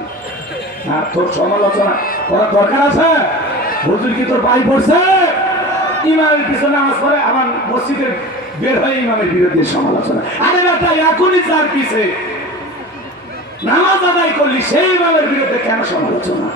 আর তোর সমালোচনা করার দরকার আছে হুজুর কি তোর পাই পড়ছে ইমামের পিছনে নামাজ পড়ে আমার মসজিদের বের হয়ে ইমামের বিরুদ্ধে সমালোচনা আরে বেটা এখনই তার পিছে নামাজ আদায় করলি সেই ইমামের বিরুদ্ধে কেন সমালোচনা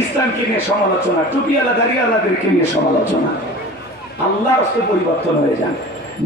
ইসলামকে নিয়ে সমালোচনা টুপিওয়ালা দাড়িওয়ালাদেরকে নিয়ে সমালোচনা আল্লাহর রাস্তায় পরিবর্তন হয়ে যান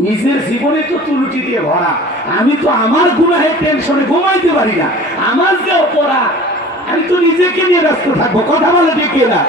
নিজের জীবনে তো তুলুটি দিয়ে ভরা আমি তো আমার গুনাহের টেনশনে ঘুমাইতে পারি না আমার যে অপরাধ আমি তো নিজেকে নিয়ে ব্যস্ত থাকবো কথা বলে ঠিক না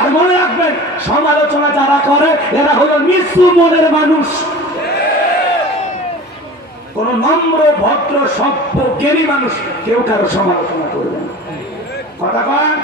আর মনে রাখবেন সমালোচনা যারা করে এরা হলো নিঃস্ব মনের মানুষ কোন নম্র ভদ্র সভ্য জ্ঞানী মানুষ কেউ কারো সমালোচনা করবে না কথা কন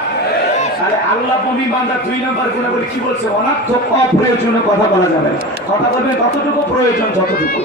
আরে আল্লাহ মুমিন বান্দা 2 নম্বর গুণাবলী কি বলছে অনার্থক অপ্রয়োজনীয় কথা বলা যাবে কথা বলবেন ততটুকু প্রয়োজন যতটুকু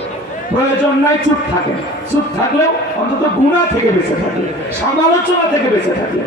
প্রয়োজন নাই চুপ থাকেন চুপ থাকলেও অন্তত গুনাহ থেকে বেঁচে থাকলে সমালোচনা থেকে বেঁচে থাকলে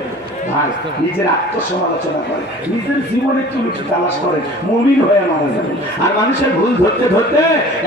ভাই নিজের আত্মসমালোচনা করে নিজের জীবনে তুলুটি তালাশ করে মুমিন হয়ে মারা যাবে আর মানুষের ভুল ধরতে ধরতে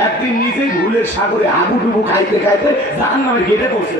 একদিন নিজেই ভুলের সাগরে হাবুডুবু খাইতে খাইতে জাহান্নামের গেটে পৌঁছে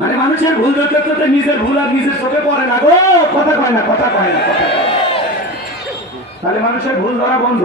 মানে মানুষের ভুল ধরতে ধরতে নিজের ভুল আর নিজের চোখে পড়ে না গো কথা কয় না কথা কয় না কথা তাহলে মানুষের ভুল ধরা বন্ধ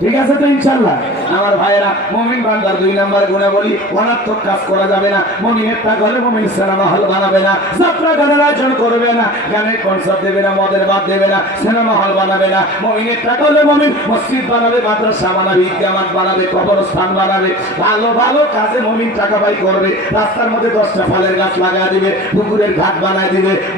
ঠিক আছে তো ইনশাআল্লাহ? আমার ভাইয়েরা, মুমিন বান্দার 2 নাম্বার গুণাবলী, অনার্থক কাজ করা যাবে না। মুমিনের টাকা হলে মুমিন সিনেমা হল বানাবে না, যাত্রা গানের আয়োজন করবে না, গানের কনসার্ট দেবে না, মদের বাদ দেবে না, সিনেমা হল বানাবে না। মুমিনের টাকা হলে মুমিন মসজিদ বানাবে, মাদ্রাসা বানাবে, ঈদগাহ মাঠ বানাবে, কবরস্থান বানাবে। ভালো ভালো কাজে মুমিন টাকা ব্যয় করবে। রাস্তার মধ্যে 10টা ফলের গাছ লাগায় দিবে, পুকুরের ঘাট বানায় দিবে।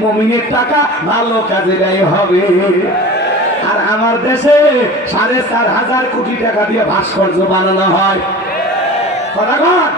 মুমিনের টাকা ভালো কাজে ব্যয় হবে। আর আমার দেশে 4,500 কোটি টাকা দিয়ে ভাস্কর্য বানানো হয়। কথা কন?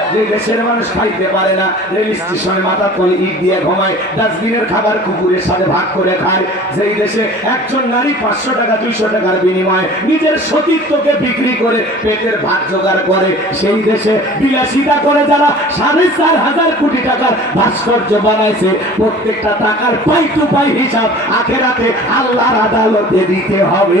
যে দেশের মানুষ খাইতে পারে না, রেল স্টেশনে মাথা তলে ইট দিয়ে ঘুমায়, ডাস্টবিনের খাবার কুকুরের সাথে ভাগ করে খায়, যেই দেশে একজন নারী 500 টাকা 200 টাকার বিনিময়ে নিজের সতীত্বকে বিক্রি করে পেটের ভাত জোগাড় করে, সেই দেশে বিলাসিতা করে যারা 4,500 কোটি টাকার ভাস্কর্য বানাইছে, প্রত্যেকটা টাকার পাই টু পাই হিসাব আখেরাতে আল্লাহর আদালতে দিতে হবে।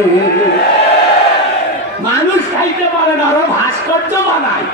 মানুষ খাইতে পারে না, আরো ভাস্কর্য বানায়।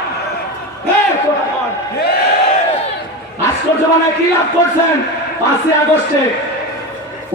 ভাস্কর্য বানায় কি লাভ করছেন? 5ই আগস্টে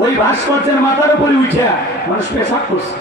ওই ভাস্কর্যের মাথার উপরে উঠে মানুষ পেশাব করছে।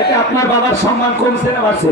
এতে আপনার বাবার সম্মান কমছে না বাড়ছে?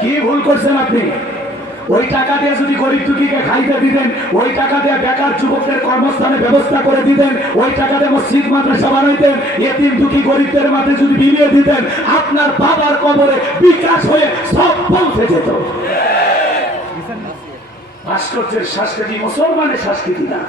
কি ভুল করছেন আপনি? ওই টাকা দিয়ে যদি গরিব দুঃখীকে খাইতে দিতেন, ওই টাকা দিয়ে বেকার যুবকদের কর্মস্থানে ব্যবস্থা করে দিতেন, ওই টাকা দিয়ে মসজিদ মাদ্রাসা বানাইতেন, এতিম দুঃখী গরিবদের মাঝে যদি বিলিয়ে দিতেন, আপনার বাবার কবরে বিকাশ হয়ে সব পৌঁছে যেত। ভাস্কর্যের সংস্কৃতি মুসলমানের সংস্কৃতি না,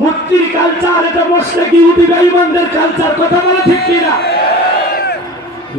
মূর্তির কালচার। এটা মুশরিক ইহুদি বেঈমানদের কালচার। কথা বলে ঠিক কিনা?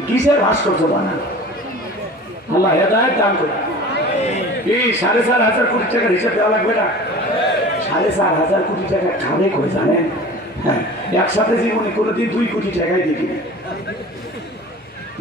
কিসের ভাস্কর্য বানানো? আল্লাহ হেদায়েত দান করুন। এই 4,500 কোটি টাকার হিসাব দেওয়া লাগবে না? 4,500 কোটি টাকা খাবে কই জানেন? হ্যাঁ, একসাথে জীবনে কোনোদিন 2 কোটি টাকাই দেখি না।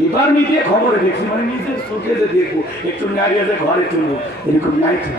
এবার মিডিয়া খবরে দেখছি, মানে নিজের চোখে যে দেখবো, একটু নাড়িয়ে যে ঘরে তুলবো, এরকম নাই তো।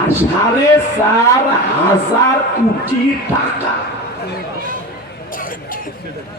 আর 4,500 কোটি টাকা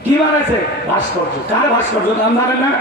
কি বানাইছে? ভাস্কর্য। কার ভাস্কর্য? নাম জানেন না?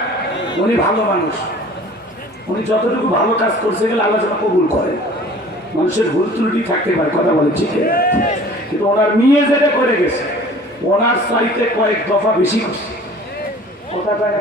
উনি ভালো মানুষ, উনি যতটুকু ভালো কাজ করছে গেলে আল্লাহ যেন কবুল করে। মানুষের ভুল ত্রুটি থাকতে পারে, কথা বলে ঠিক, কিন্তু ওনার মেয়ে যেটা করে গেছে, ওনার চাইতে কয়েক দফা বেশি করছে। কথা কয় না?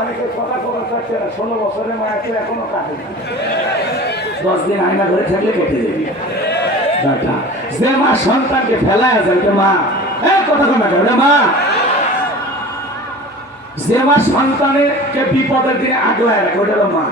আমি তো কথা বলার চাচ্ছি না। 16 বছরের মায়াতে এখনো কাটে না। 10 দিন আয়না ধরে থাকলে কেটে যাবি। যে মা সন্তানকে ফেলায় আছে ওটা মা। কথা কয় না? ওটা মা। যে মা সন্তানকে বিপদের দিনে আগলায় রাখে ওটা মা।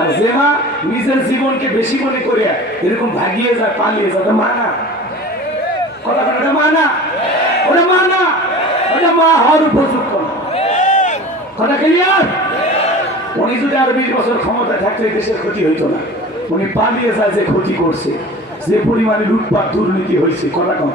আর যে মা নিজের জীবনকে বেশি মনে করে এরকম ভাগিয়ে যায়, পালিয়ে যায়, ওটা মা না। কথা কয় না? ওটা মা না, ওটা মা না, ওটা মা হওয়ার উপযুক্ত না। কথা ক্লিয়ার? উনি যদি আরো 20 বছর ক্ষমতায় থাকতো এই দেশের ক্ষতি হইতো না। উনি পালিয়ে যায়, যে ক্ষতি করছে, যে পরিমাণে লুটপাট দুর্নীতি হয়েছে। কথা কম।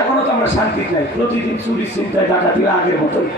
এখনো তো আমরা শান্তি নাই, প্রতিদিন চুরি চিন্তায় ডাকাতি আগের মতোই।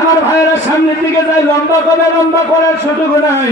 আমার ভাইয়েরা সামনের দিকে যাই, লম্বা কবে লম্বা করার সুযোগ নাই,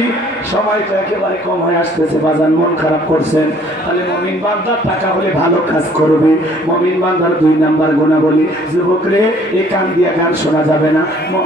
সময় তো একেবারে কম হয়ে আসতেছে। বাজান মন খারাপ করছেন, তাহলে মুমিন বান্দার টাকা হলে ভালো কাজ করবে। মুমিন বান্দার 2 নাম্বার গুণাবলী, যুবক রে, এই কান দিয়া গান শোনা যাবে না,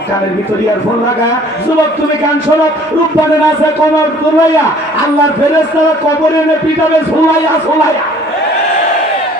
কানের ভিতর ইয়ারফোন লাগা। যুবক তুমি গান শোনো, রূপবানের আছে কমর তুলাইয়া, আল্লাহর ফেরেশতারা কবরে এনে পিটাবে ঝুলাইয়া ঝুলাইয়া।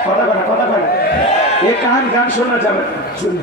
কথা কথা কথা কথা, এই কান গান শোনা যাবে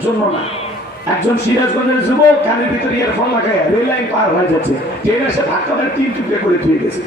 জন্য না। একজন সিরাজগঞ্জের যুবক কানের ভিতরে ইয়ারফোন লাগায় রেল লাইন পার হয়ে যাচ্ছে, ট্রেন এসে ধাক্কা মেরে 3 টুকরে করে ধুয়ে গেছে।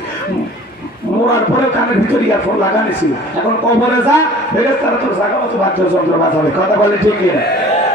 মরার পরেও কানের ভিতরে ইয়ারফোন লাগানো ছিল। এখন কবরে যা, ফেরেশতারা তোর জায়গা মতো বাদ্যযন্ত্র বাজাবে। কথা বলে ঠিক কিনা?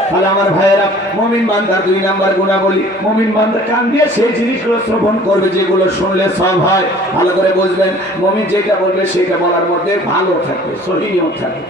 তাহলে আমার ভাইয়েরা, মুমিন বান্দার 2 নাম্বার গুণাবলী, মুমিন বান্দা কান দিয়ে সেই জিনিসগুলো শ্রবণ করবে যেগুলো শুনলে সব হয়। ভালো করে বুঝবেন, মুমিন যেটা বলবে সেটা বলার মধ্যে ভালো থাকবে, সহি নিয়ম থাকবে।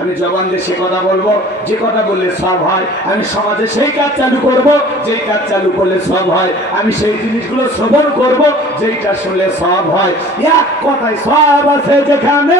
আমি জবান দিয়ে সে কথা বলবো যে কথা বললে সব হয়। আমি সমাজে সেই কাজ চালু করব যেই কাজ চালু করলে সব হয়। আমি সেই জিনিসগুলো শ্রবণ করব যেইটা শুনলে সব হয়। এক কথায় সব আছে যেখানে,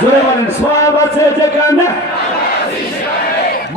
জোরে বলেন, সব আছে যেখানে,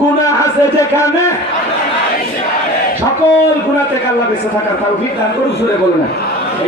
গুনাহ আছে যেখানে, সকল গুনাহ থেকে আল্লাহ বেঁচে থাকার তৌফিক দান করুন। জোরে বলুন না।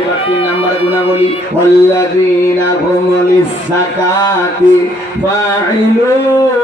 এবার 3 নাম্বার গুণাবলী, ওয়াল্লাযীনা হুম লিস-সাকাতি ফাইলুন।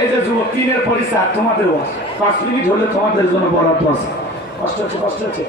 এই যে যুবক, 3-এর পরিচয় তোমাদের ওয়াজ, 5 মিনিট হলে তোমাদের জন্য বরাদ্দ আছে। কষ্ট হচ্ছে, কষ্ট হচ্ছে।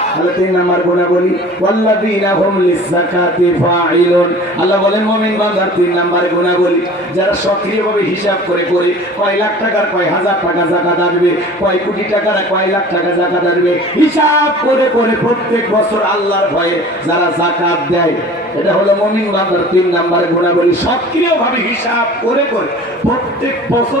তাহলে 3 নাম্বার গুণাবলী ওয়াল্লাযীনা হুম লিয-যাকাতি ফাঈলুন। আল্লাহ বলেন মুমিন বান্দার 3 নাম্বার গুণাবলী, যারা সক্রিয়ভাবে হিসাব করে করে কয় লাখ টাকার কয় হাজার টাকা যাকাত আসবে, কয় কোটি টাকার কয় লাখ টাকা যাকাত আসবে, হিসাব করে করে প্রত্যেক বছর আল্লাহর ভয়ে যারা যাকাত দেয়, এটা হলো মুমিন বান্দার 3 নাম্বার গুণাবলী। সক্রিয়ভাবে হিসাব করে করে প্রত্যেক বছর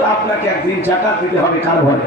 আপনাকে একদিন যাকাত দিতে হবে। কার ভয়ে?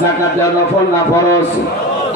যাকাত দেওয়া নফল না ফরজ?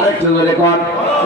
আরেকটু বলে কোন?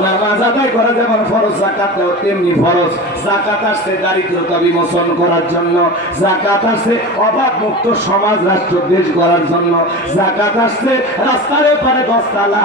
নামাজ আদায় করা যেমন ফরজ, যাকাত দেওয়া তেমনি ফরজ। যাকাত আসছে দারিদ্রতা বিমোচন করার জন্য, যাকাত আসছে অভাব মুক্ত সমাজ রাষ্ট্র দেশ গড়ার জন্য, যাকাত আসছে রাস্তার পারে গাছতলা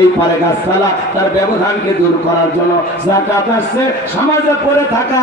এই পারে গাছতলা তার ব্যবধানকে দূর করার জন্য, যাকাত আসছে সমাজে পড়ে থাকা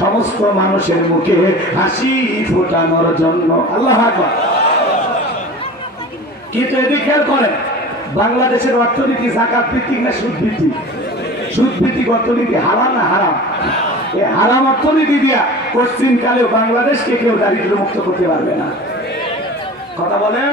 সমস্ত মানুষের মুখে হাসি ফোটানোর জন্য। আল্লাহু আকবার। কিন্তু এদিকে খেয়াল করেন, বাংলাদেশের অর্থনীতি যাকাত ভিত্তিক না সুদ ভিত্তিক? সুদ ভিত্তিক অর্থনীতি। হারাম না হারাম? এই হারাম অর্থনীতি দিয়া পশ্চিম কালেও বাংলাদেশকে কেউ দারিদ্র মুক্ত করতে পারবে না। কথা বলেন?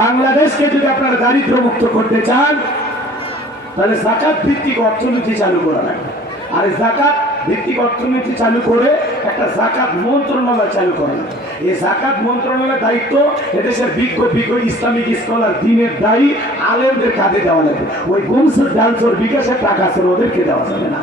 বাংলাদেশকে যদি আপনারা দারিদ্র মুক্ত করতে চান তাহলে যাকাত ভিত্তিক অর্থনীতি চালু করা লাগবে। আর যাকাত ভিত্তিক অর্থনীতি চালু করে একটা যাকাত মন্ত্রণালয় চালু করা লাগবে। এই যাকাত মন্ত্রণালয়ের দায়িত্ব এদেশের বিজ্ঞ ইসলামিক স্কলার দিনের দায়ী আলেমদের কাঁধে দেওয়া লাগবে। ওই গুমসুর ডালসোর বিকাশের টাকা আছে ওদেরকে দেওয়া যাবে না।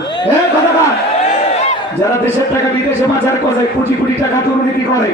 যারা দেশের টাকা বিদেশে পাচার করে কোটি কোটি টাকা দুর্নীতি করে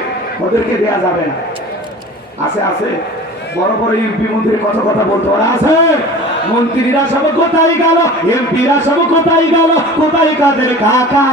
ওদেরকে দেওয়া যাবে না। আছে আছে বড় বড় এমপি মন্ত্রী কত কথা বলতে ওরা আছে। মন্ত্রীরা সব কোথায় গেল, এমপিরা সব কোথায় গেল, কোথায় কাদের কাকা,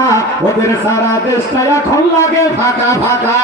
ওদের সারা দেশটা এখন লাগে ফাঁকা ফাঁকা।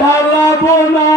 পালাবো না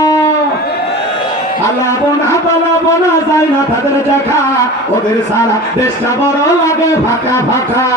পালাবো না পালাবো না যায় না তাদের দেখা, ওদের সারা দেশটা বড় লাগে ফাঁকা ফাঁকা।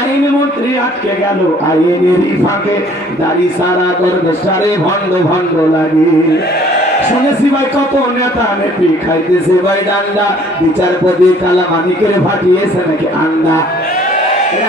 আইন মন্ত্রী আটকে গেল আইনেরই ফাঁকে, দাড়ি সারা করবে সারে ভণ্ড ভণ্ড লাগে। শুনেছি ভাই কত নেতা নেত্রী খাইতেছে ভাই ডান্ডা, বিচারপতি কালামানিকের ফাটিয়েছে নাকি আন্ডা।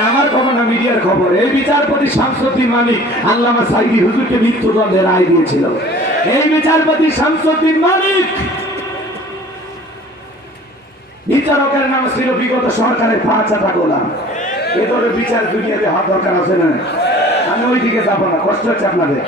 আমার খবর না, মিডিয়ার খবর। এই বিচারপতি শামসুদ্দিন মানিক আল্লামা সাইদি হুজুরকে মৃত্যুদণ্ডের রায় দিয়েছিল। এই বিচারপতি শামসুদ্দিন মানিক বিচারকের নাম ছিল বিগত সরকারের 5 গোলাম। এ ধরনের বিচার দুনিয়াতে হওয়া দরকার আছে না? আমি ওই দিকে যাবো না, কষ্ট হচ্ছে আপনাদের।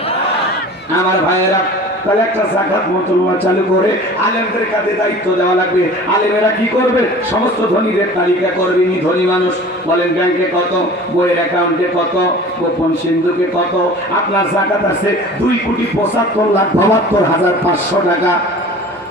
আমার ভাইয়েরা তাহলে একটা যাকাত মন্ত্রণালয় চালু করে আলেমদের কাছে দায়িত্ব দেওয়া লাগবে। আলেমেরা কি করবে? সমস্ত ধনীদের তালিকা করবে। ধনী মানুষ বলেন ব্যাংকে কত, বইয়ের অ্যাকাউন্টে কত, গোপন সিন্ধুকে কত। আপনার যাকাত আছে 2,75,72,500 টাকা।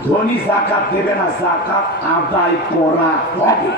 ধনী যাকাত দেবে না, যাকাত আদায় করা হবে।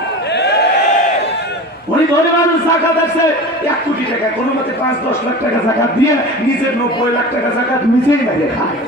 উনি ধনী মানুষ যাকাত আছে 1 কোটি টাকা, কোনো মতে 5-10 লাখ টাকা যাকাত দিয়ে নিজের 90 লাখ টাকা যাকাত নিজেই মেরে খায়।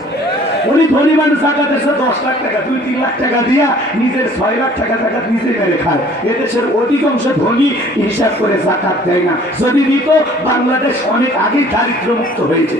উনি ধনী মানুষ যাকাত আছে 10 লাখ টাকা, 2-3 লাখ টাকা দিয়া নিজের 6 লাখ টাকা যাকাত নিজেই মেরে খায়। এদেশের অধিকাংশ ধনী হিসাব করে যাকাত দেয় না। যদি দিত বাংলাদেশ অনেক আগেই দারিদ্র মুক্ত হয়েছে।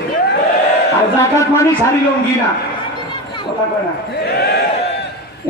আর যাকাত মানে শাড়ি লঙ্গি না, কথা কয় না।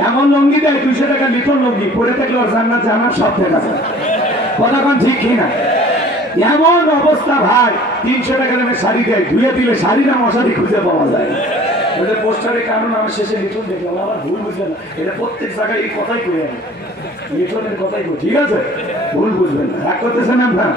এমন লঙ্গি দেয় 200 টাকা লিটার লঙ্গি, পরে থাকলে ওর জান্নাত জাহান্নাম সব দেখা যায়। কথা কন ঠিক কিনা? এমন অবস্থা ভাই, 300 টাকা দামে শাড়ি দেয়, ধুয়ে দিলে শাড়ি না মশারি খুঁজে পাওয়া যায় না। ওদের পোস্টারে কারণ আমার শেষে লিটন দেখলাম, আমার ভুল বুঝলেন না। এটা প্রত্যেক জায়গায় এই কথাই কই আমি, লিটনের কথাই কই, ঠিক আছে? ভুল বুঝবেন না। রাগ করতেছেন আপনার?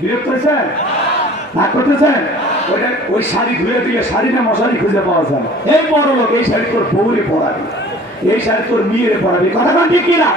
বিরক্ত হয়েছেন? রাগ করতেছেন? ওই শাড়ি ধুয়ে দিলে শাড়ি না মশারি খুঁজে পাওয়া যায়। এই বড় লোক এই শাড়ি তোর বউরে পরাবি, এই শাড়ি তোর মেয়েরে পরাবি। কথা কন ঠিক কিনা?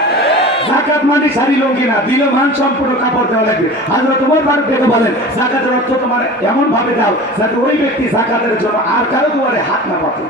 যাকাত মানে শাড়ি লঙ্গি না, দিলে মান সম্পূর্ণ কাপড় দেওয়া লাগবে। হযরত ওমর ফারুক দেখে বলেন যাকাতের অর্থ তোমার এমন ভাবে দাও যাতে ওই ব্যক্তি যাকাতের জন্য আর কারো দুয়ারে হাত না পাতে।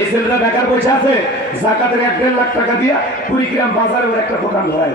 এই ছেলেরা বেকার বসে আছে, যাকাতের 1-1.5 লাখ টাকা দিয়া কুড়িগ্রাম বাজারে ওর একটা দোকান ধরায়।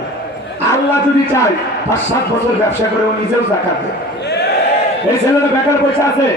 আল্লাহ যদি চায় 5-7 বছর ব্যবসা করে ও নিজেও যাকাত দেয়। এই ছেলেরা বেকার বসে আছে,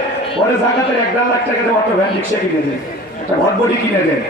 ওরে যাকাতের 1-1.5 লাখ টাকা দিয়ে অটো ভ্যান রিক্সা কিনে দেন, একটা ঘরবড়ি কিনে দেন,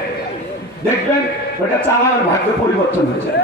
দেখবেন ওটা চালানোর ভাগ্য পরিবর্তন হয়ে যায়।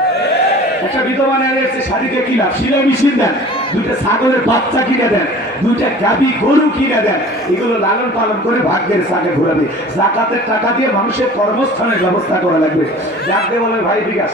একটা বিধবা নিয়ে এসে শাড়ি দিয়ে কিনা সিলাই মেশিন দেন, 2টা ছাগলের বাচ্চা কিনে দেন, 2টা গাভী গরু কিনে দেন, এগুলো লালন পালন করে ভাগ্যের চাকে ঘুরাবে। যাকাতের টাকা দিয়ে মানুষের কর্মস্থানের ব্যবস্থা করা লাগবে। ডাকতে বলে ভাই বিকাশ,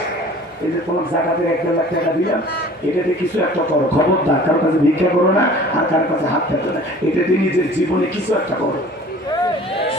এই যে তোমার যাকাতের 1-1.5 লাখ টাকা দিলাম, এটাতে কিছু একটা করো, খবরদার কারো কাছে ভিক্ষা করো না, আর কারো কাছে হাত পেতো না, এটাতে নিজের জীবনে কিছু একটা করো।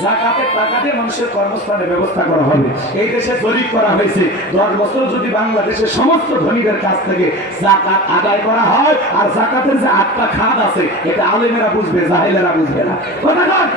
যাকাতের টাকা দিয়ে মানুষের কর্মস্থানের ব্যবস্থা করা হবে। এই দেশে জরিপ করা হয়েছে 10 বছর যদি বাংলাদেশের সমস্ত ধনীদের কাছ থেকে যাকাত আদায় করা হয়, আর যাকাতের যে 8টা খাত আছে এটা আলেমেরা বুঝবে, জাহেলেরা বুঝবে না। কথা বল।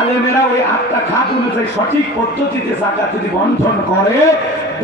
আলেমেরা ওই 8টা খাত অনুযায়ী সঠিক পদ্ধতিতে যাকাত যদি বন্টন করে,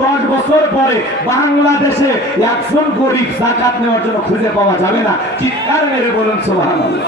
10 বছর পরে বাংলাদেশে একজন গরিব যাকাত নেওয়ার জন্য খুঁজে পাওয়া যাবে না। চিৎকার মেরে বলুন সুবহানাল্লাহ।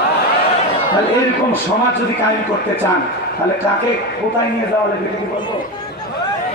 তাহলে এরকম সমাজ যদি কায়েম করতে চান, তাহলে কাকে কোথায় নিয়ে যাওয়া লাগবে কি বলবো,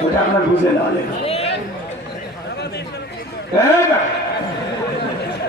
ওটা আপনার বুঝে নেওয়া লাগবে।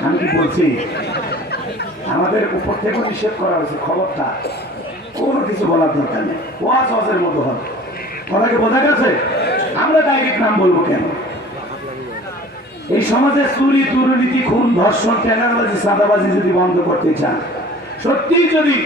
আমি কি বলছি, আমাদের উপর থেকে নিষেধ করা হয়েছে, খবরটা কোনো কিছু বলার দরকার নেই, ওয়াজের মতো হবে। কথাকে বোঝা গেছে? আমরা ডাইরেক্ট নাম বলবো কেন? এই সমাজে চুরি, দুর্নীতি, খুন, ধর্ষণ, টেন্ডারবাজি, চাঁদাবাজি যদি বন্ধ করতে চান, সত্যি যদি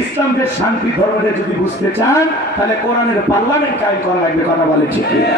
ইসলামদের শান্তি ধর্মদের যদি বুঝতে চান, তাহলে কোরআনের পার্লামেন্ট কায়েম করা লাগবে। কথা বলে ঠিক কিনা?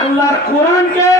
আল্লাহর কোরআনকে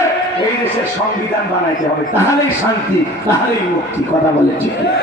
এই দেশের সংবিধান বানাইতে হবে, তাহলেই শান্তি, তাহলেই মুক্তি। কথা বলে ঠিক কিনা?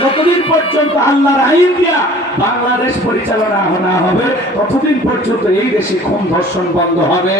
যতদিন পর্যন্ত আল্লাহর আইন দিয়া বাংলাদেশ পরিচালনা না হবে, ততদিন পর্যন্ত এই দেশে খুন ধর্ষণ বন্ধ হবে।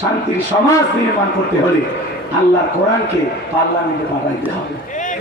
শান্তির সমাজ নির্মাণ করতে হলে আল্লাহর কোরআনকে পার্লামেন্টে পাঠাইতে হবে।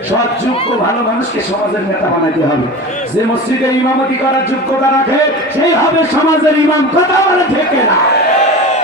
সৎ যোগ্য ভালো মানুষকে সমাজের নেতা বানাইতে হবে। যে মসজিদে ইমামতি করার যোগ্যতা রাখে সেই হবে সমাজের ইমাম। কথা বলে ঠিক না?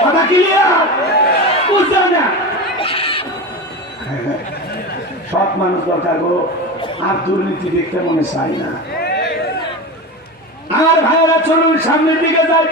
কথা ক্লিয়ার? বুঝছেন না? সৎ মানুষ দরকার গো, আর দুর্নীতি দেখতে মনে চাই না। আমার ভাইয়েরা চলুন সামনের দিকে যাই।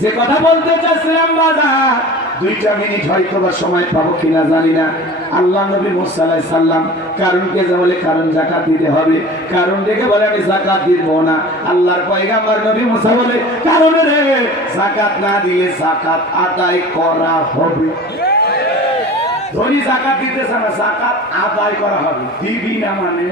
যে কথা বলতে চাচ্ছিলাম বাজার, 2টা মিনিট হয়তো বা সময় পাবো কিনা জানি না। আল্লাহ নবী মুসা আলাইহিস সালাম কারণকে যা বলে, কারণ যাকাত দিতে হবে। কারণ ডেকে বলে আমি যাকাত দিব না। আল্লাহর পয়গম্বর নবী মুসা বলে, কারণ রে যাকাত না দিলে যাকাত আদায় করা হবে। ধনী যাকাত দিতেছে না, যাকাত আদায় করা হবে। দিবি না মানে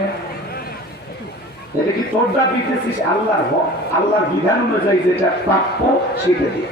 এটা কি তোরটা দিতেছিস আল্লাহর হক, আল্লাহর বিধান অনুযায়ী যেটা প্রাপ্য সেটা দিয়ে।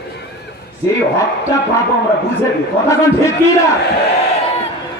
যেই হকটা পাবো আমরা বুঝে দিই। কথা কোন ঠিক কি না?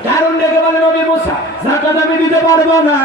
কারণ ডেকে বলে নবী মুসা যাকাত আমি দিতে পারবো না।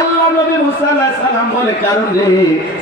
আল্লাহ নবী মুসা আলাইহিস সালাম বলে, কারণ রে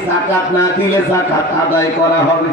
যাকাত না দিলে যাকাত আদায় করা হবে।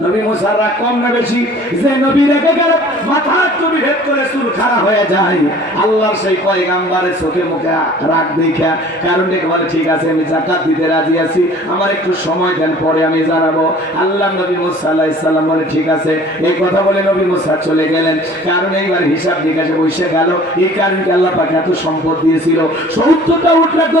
নবী মুসার রাগ কম না বেশি? যে নবী রেখে গেল মাথার চুল ভেদ করে চুল খাড়া হয়ে যায়। আল্লাহর সেই পয়গম্বরের চোখে মুখে রাগ দেখা কারণ ডেকে বলে, ঠিক আছে আমি যাকাত দিতে রাজি আছি, আমার একটু সময় দেন, পরে আমি জানাবো। আল্লাহ নবী মুসা আলাইহিস সালাম বলে, ঠিক আছে। এই কথা বলে নবী মুসা চলে গেলেন। কারণ এইবার হিসাব নিকাশে বসে গেল। এই কারণকে আল্লাহ পাক এত সম্পদ দিয়েছিল, 70টা উট লাগতো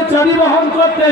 চাবি বহন করতে।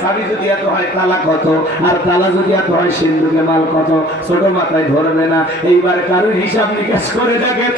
চাবি যদি এত হয় তালা কত, আর তালা যদি এত হয় সিন্ধুকে মাল কত, ছোট মাথায় ধরবে না। এইবার কারণ হিসাব নিকাশ করে দেখে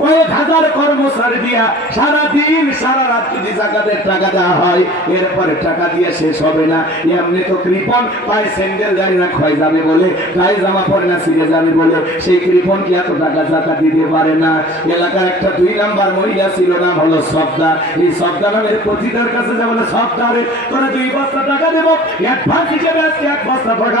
কয়েক হাজার কর্মচারী দিয়া সারাদিন সারা রাত যদি যাকাতের টাকা দেওয়া হয়, এরপরে টাকা দিয়ে শেষ হবে না। এমনি তো কৃপণ, পায়ে স্যান্ডেল জানি না ক্ষয় যাবে বলে, গায়ে জামা পরে না ছিঁড়ে যাবে বলে, সেই কৃপণ কি এত টাকা যাকাত দিতে পারে না? এলাকার একটা 2 নাম্বার মহিলা ছিল, নাম হলো সবদা। এই সবদা নামের পতিতার কাছে যা বলে, সবদা রে তোরা 2 বস্তা টাকা দেবো, অ্যাডভান্স হিসেবে আজকে 1 বস্তা টাকা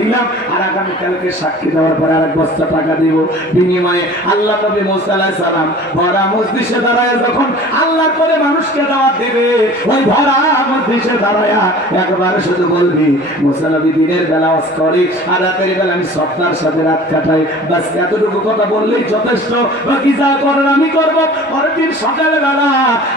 দিলাম, আর আগামীকালকে সাক্ষী দেওয়ার পরে আর 1 বস্তা টাকা দিব। বিনিময়ে আল্লাহ নবী মুসা আলাইহিস সালাম ভরা মজলিসে দাঁড়ায় যখন আল্লাহর পরে মানুষকে দাওয়াত দেবে, ওই ভরা মজলিসে দাঁড়ায় একবার শুধু বলবি, মুসা নবী দিনের বেলা ওয়াজ করে আর রাতের বেলা আমি সবদার সাথে রাত কাটাই। বাস এতটুকু কথা বললেই যথেষ্ট, বাকি যা করার আমি করব। পরের দিন সকালে বেলা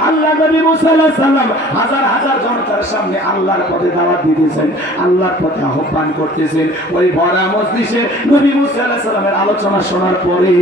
আল্লাহ নবী মুসা আলাইহিস সালাম হাজার হাজার জনতার সামনে আল্লাহর পথে দাওয়াত দিতেছেন, আল্লাহর পথে আহ্বান করতেছেন। ওই ভরা মজলিসে নবী মুসা আলাইহিস সালামের আলোচনা শোনার পরে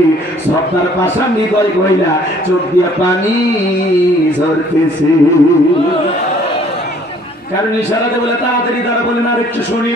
সবদার পাশা নিদয় কইলা চোখ দিয়া পানি ঝরতেছে। কারণ ইশারাতে বলে তাড়াতাড়ি তারা বলেন আর একটু শুনি।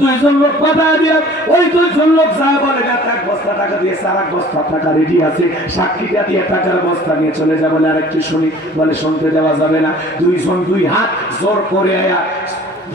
2জন লোক কথা দিয়ে ওই 2জন লোক যা বলে, 1 বস্তা টাকা দিয়ে 4 বস্তা টাকা রেডি আছে, সাক্ষীটা দিয়ে টাকার বস্তা নিয়ে চলে যা, বলে আর একটু শুনি। বলে শুনতে দেওয়া যাবে না। 2জন 2 হাত জোর করে আয়া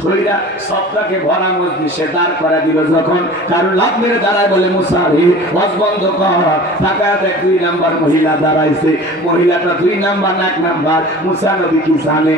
ধইরা সবটাকে ভরা মজলিসে দাঁড় করা দিল। যখন কারণ লাভ মেরে দাঁড়ায় বলে, মুসা রে ওয়াজ বন্ধ কর। টাকা দেখ 2 নাম্বার মহিলা দাঁড়াইছে। মহিলাটা 2 নাম্বার না 1 নাম্বার? মুসা নবী কি জানে?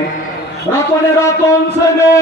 রতনে রতন ছেলে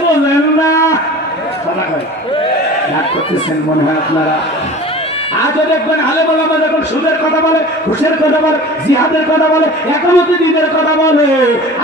বলেন না, কথা কয় রাগ করতেছেন মনে হয় আপনারা। আজও দেখবেন আলেম ওলামা যখন সুদের কথা বলে, ঘুষের কথা বলে, জিহাদের কথা বলে, একামতে দ্বীনের কথা বলে,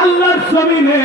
আল্লাহর জমিনে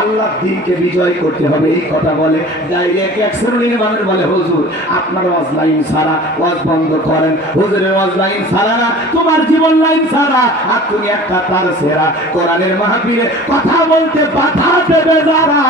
আল্লাহর দ্বীনকে বিজয় করতে হবে এই কথা বলে, ডাইরেক্ট এক শ্রেণীর মানুষ বলে হুজুর আপনার ওয়াজ লাইন ছাড়া, ওয়াজ বন্ধ করেন, হুজুরের ওয়াজ লাইন ছাড়া না, তোমার জীবন লাইন ছাড়া, আর তুমি একটা তার সেরা কোরআনের মাহফিলে কথা বলতে বাধা দেবে যারা,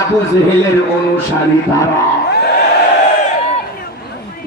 আবু জেহেলের অনুসারী তারা।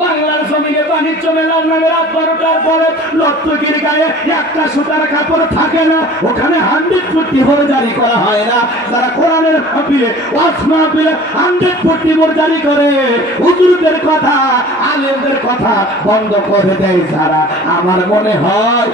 বাংলার জমিনে বাণিজ্য মেলার নামে রাত 12টার পরে লত্তগির গায়ে একটা সুতার কাপড় থাকে না, ওখানে 100 ফুট জারি করা হয় না। যারা কোরআনের মাহফিলে ওয়াজ মাহফিলে 100 ফুট জারি করে, হুজুরদের কথা আলেমদের কথা বন্ধ করে দেয় যারা, আমার মনে হয়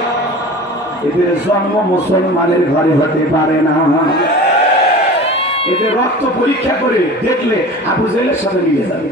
এদের জন্ম মুসলমানের ঘরে হতে পারে না। এদের রক্ত পরীক্ষা করে দেখলে আবু জেহেলের সাথে মিলে যাবে।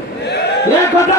এ কথা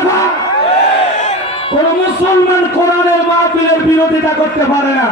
কোন মুসলমান কোরআনের মাহফিলের বিরোধিতা করতে পারে না।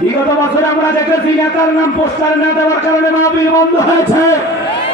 বিগত বছরে আমরা দেখেছি নেতার নাম পোস্টারে না দেওয়ার কারণে মাহফিল বন্ধ হয়েছে।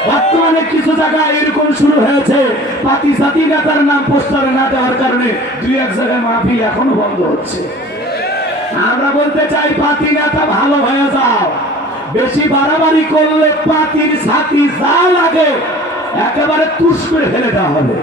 বর্তমানে কিছু জায়গায় এরকম শুরু হয়েছে, পাতি জাতি নেতার নাম পোস্টারে না দেওয়ার কারণে 2-1 জায়গায় মাহফিল এখনো বন্ধ হচ্ছে। আমরা বলতে চাই পাতি নেতা ভালো হয়ে যাও, বেশি বাড়াবাড়ি করলে পাতির ছাতি যা লাগে একেবারে তুষ করে ফেলে দেওয়া হবে,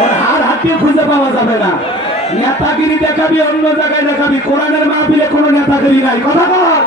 ওর হাড় হাঁটিয়ে খুঁজে পাওয়া যাবে না। নেতাগিরি দেখাবি অন্য জায়গায় দেখাবি, কোরআনের মাহফিলে কোনো নেতাগিরি নাই। কথা বল,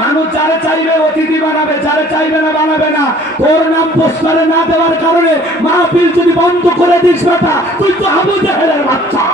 মানুষ যারা চাইবে অতিথি বানাবে, যারা চাইবে না বানাবে না। তোর নাম পোস্টারে না দেওয়ার কারণে মাহফিল যদি বন্ধ করে দিস বেটা, তুই তো আবু জেহেলের বাচ্চা।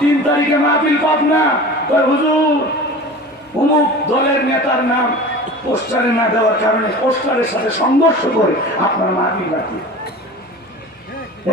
3 তারিখে মাহফিল পাব না, হুজুর অমুক দলের নেতার নাম পোস্টারে না দেওয়ার কারণে পোস্টারের সাথে সংঘর্ষ করে আপনার মাহফিল বাকি।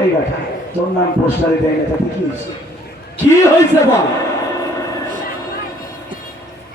এই কথা তোর নাম পোস্টারে দেয় না, তাতে কি হয়েছে? কি হয়েছে বল?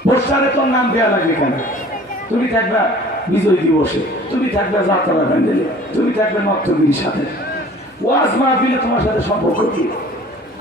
পোস্টারে তোর নাম দেওয়া লাগবে কেন? তুমি থাকবে বিজয় দিবসে, তুমি থাকবে যাত্রা ব্যান্ডেলে, তুমি থাকবে নক্তগিরির সাথে। ওয়াজ মাহফিলে তোমার সাথে সম্পর্ক কি?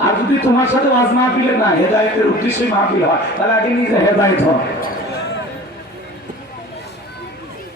আর যদি তোমার সাথে ওয়াজ মাহফিলে না হেদায়েতের উদ্দেশ্যে মাহফিল হয়, তাহলে আগে নিজে হেদায়েত হয়।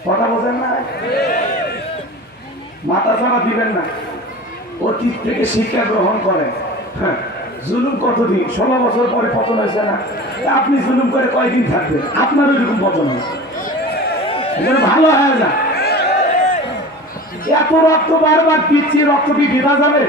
কথা বোঝেন না? মাথা চাড়া দিবেন না, অতীত থেকে শিক্ষা গ্রহণ করেন। হ্যাঁ, জুলুম কতদিন? 16 বছর পরে পতন হয়েছে না? আপনি জুলুম করে কয়দিন থাকবেন? আপনার ওইরকম পতন হয়, ভালো হয়ে যায়। এত রক্ত বারবার দিচ্ছি, রক্ত কি বেঁধা যাবে?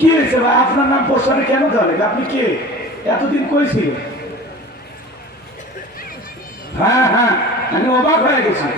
কি হয়েছে ভাই? আপনার নাম পোস্টারে কেন চলে? আপনি কে? এতদিন কই ছিল? হ্যাঁ হ্যাঁ, আমি অবাক হয়ে গেছি।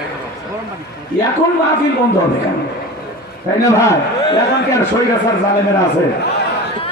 এখন মাহফিল বন্ধ হবে কেন? তাই না ভাই? এখন কেন সৈরাচার জালেমেরা আছে,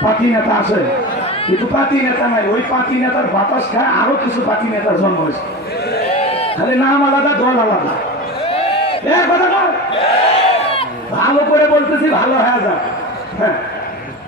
পাতি নেতা আছে, কিন্তু পাতি নেতা নাই। ওই পাতি নেতার বাতাস খায় আরো কিছু পাতি নেতার জন্ম হয়েছে, খালি নাম আলাদা, দল আলাদা। ভালো করে বলতেছি, ভালো হয়ে যাক। হ্যাঁ,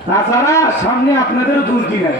তাছাড়া সামনে আপনাদেরও দুর্দি নেই,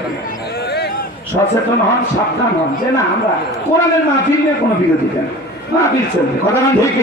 সচেতন হন, সাবধান হন যে না আমরা কোরআনের মাহফিল নিয়ে কোনো বিরোধী কেন, মাহফিল চলবে। কথা না ঠিক?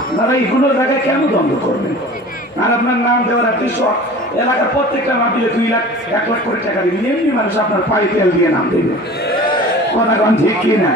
আপনারা এইগুলো জায়গায় কেন দ্বন্দ্ব করবেন? আর আপনার নাম দেওয়ার একটি শখ, এলাকার প্রত্যেকটা মাহফিলে 2 লাখ 1 লাখ করে টাকা দিবেন, এমনি মানুষ আপনার পায়ে তেল দিয়ে নাম দেবে। কথা কন ঠিক কি না?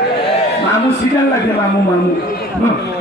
মামু সিটার লাগবে, মামু মামু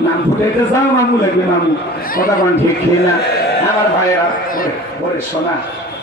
নাম ফুটাইতে যাও, মামু লাগবে মামু। কথা কন ঠিক কি না? আমার ভাইয়েরা ওরে শোনা,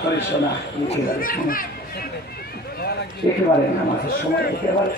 ওরে শোনা, একেবারে নামাজের সময় একেবারে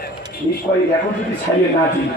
এখন যদি ছাড়িয়ে না দিই,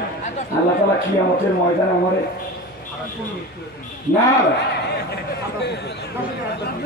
আল্লাহ তাআলা কিয়ামতের ময়দানে আমারে না।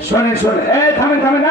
শোনেন শোনেন, এই থামেন থামেন,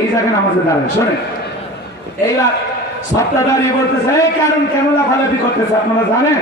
এই জায়গায় নামাজে দাঁড়ান। শোনেন, এইবার সপ্তাহ দাঁড়িয়ে বলতেছে কারণ কেন লাফালাফি করতেছে আপনারা জানেন?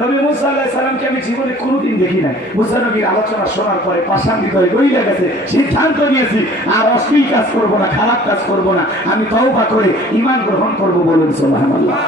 নবী মুসা আলাইহিস সালামকে আমি জীবনে কোনোদিন দেখি নাই। মুসা নবীর আলোচনা শোনার পরে পাষাণ হৃদয় গইলে গেছে, সিদ্ধান্ত নিয়েছি আর অশ্লীল কাজ করব না, খারাপ কাজ করব না, আমি তওবা করে ঈমান গ্রহণ করব। বলুন সুবহানাল্লাহ।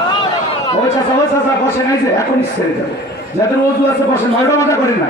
ও চাচা বসে নাই যে এখনই ছেড়ে যাবে, যাদের ওযু আছে বসে, নয়টা করেন না।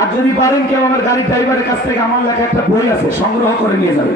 আর যদি পারেন কেউ আমার গাড়ির ড্রাইভারের কাছ থেকে আমার লেখা একটা বই আছে, সংগ্রহ করে নিয়ে যাবে।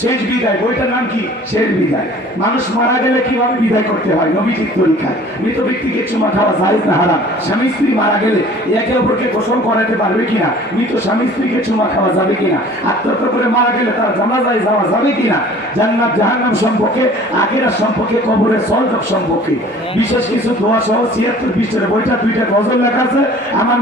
শেষ বিদায়, বইটার নাম কি? শেষ বিদায়। মানুষ মারা গেলে কিভাবে বিদায় করতে হয় নবীজির তরিকায়। মৃত ব্যক্তিকে চুমা খাওয়া জায়েজ না হারাম? স্বামী স্ত্রী মারা গেলে একে অপরকে গোসল করাতে পারবে কিনা? মৃত স্বামী স্ত্রীকে চুমা খাওয়া যাবে কিনা? আত্মহত্যা করে মারা গেলে তার জানাজায় যাওয়া যাবে কিনা? জান্নাত জাহান্নাম সম্পর্কে, আখিরাত সম্পর্কে, কবরের সওয়াব সম্পর্কে বিশেষ কিছু দোয়া সহ ৭৬ পৃষ্ঠার বইটা 2টা গজল লেখা আছে। আমার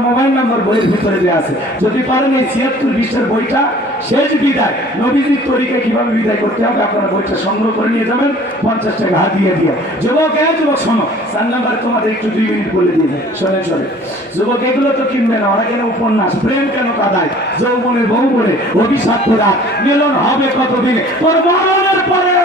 মোবাইল নাম্বার বইয়ের ভিতরে দেওয়া আছে। যদি পারেন এই ৭৬ পৃষ্ঠার বইটা শেষ বিদায়, নবীজির তরিকায় কিভাবে বিদায় করতে হবে, আপনারা বইটা সংগ্রহ করে নিয়ে যাবেন, 50 টাকা হাতিয়ে দিয়ে। যুবক, যুবক শোনো, 4 নাম্বার তোমাদের একটু 2 মিনিট বলে দিয়ে যায়। শোনেন শোনেন যুবক, এগুলো তো কিনবে না, ওরা কেন উপন্যাস, প্রেম কেন কাদায়, যৌবনের বউ বলে অভিশপ্ত রাত, মিলন হবে কতদিনে, তোর মরণের পরে।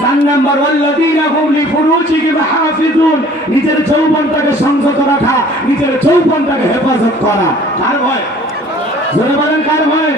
4 নাম্বার ওয়াল্লাযীনা হুম লিফুরুজিহিম হাফিজুন, নিজের যৌবনটাকে সংযত রাখা, নিজের যৌবনটাকে হেফাজত করা। কার ভয়? জোরে বলেন, কার ভয়?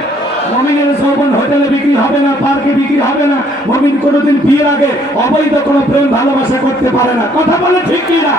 মুমিনের যৌবন হোটেলে বিক্রি হবে না, পার্কে বিক্রি হবে না। মুমিন কোনোদিন বিয়ের আগে অবৈধ কোনো প্রেম ভালোবাসা করতে পারে না। কথা বলে ঠিক কি না?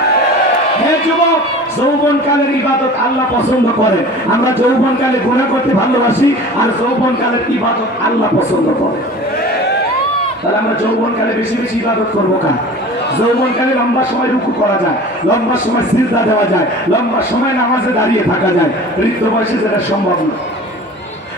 হে যুবক, যৌবনকালের ইবাদত আল্লাহ পছন্দ করেন। আমরা যৌবনকালে গুনাহ করতে ভালোবাসি, আর যৌবনকালের ইবাদত আল্লাহ পছন্দ করে। তাহলে আমরা যৌবনকালে বেশি বেশি ইবাদত করবো কেন? যৌবনকালে লম্বা সময় রুকু করা যায়, লম্বা সময় সিজদা দেওয়া যায়, লম্বা সময় নামাজে দাঁড়িয়ে থাকা যায়। বৃদ্ধ বয়সে যেটা সম্ভব না।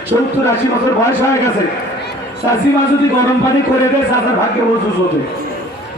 70-80 বছর বয়স হয়ে গেছে, চাষিমা যদি গরম পানি করে দেয়, চাষার ভাগ্যে ওজু চলে।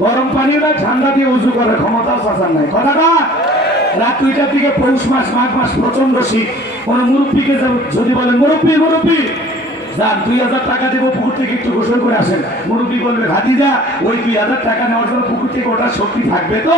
গরম পানি না ঠান্ডা দিয়ে উজু করার ক্ষমতাও চাষার নাই। কথাটা রাত 2টার দিকে, পৌষ মাস, মাঘ মাস, প্রচন্ড শীত। কোন মুরব্বীকে যদি বলেন, মুরব্বী মুরব্বী যান 2000 টাকা দেবো, পুকুর থেকে একটু গোসল করে আসেন, মুরব্বী বলবে ভাতিজা ওই 2000 টাকা নেওয়ার জন্য পুকুর থেকে ওঠার শক্তি থাকবে তো?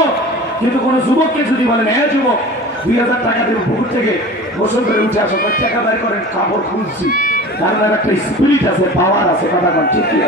কিন্তু কোন যুবককে যদি বলেন, হ্যাঁ যুবক 2000 টাকা দেবো, পুকুর থেকে গোসল করে উঠে আসো, টাকা বের করেন, কাপড় খুলছি, কারণ একটা স্পিরিট আছে, পাওয়ার আছে। কথা বল ঠিক কি?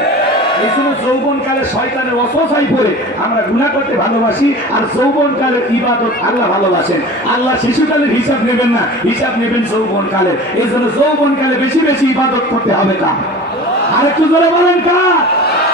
এই জন্য যৌবনকালে শয়তানের ওয়াসওয়াসায় পড়ে আমরা গুনাহ করতে ভালোবাসি, আর যৌবনকালের ইবাদত আল্লাহ ভালোবাসেন। আল্লাহ শিশুকালের হিসাব নেবেন না, হিসাব নেবেন যৌবনকালের। এই জন্য যৌবনকালে বেশি বেশি ইবাদত করতে হবে। কার? আরেকটু জোরে বলেন, কার?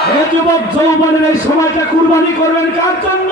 হে যুবক, যৌবনের এই সময়টা কুরবানি করবেন কার জন্য?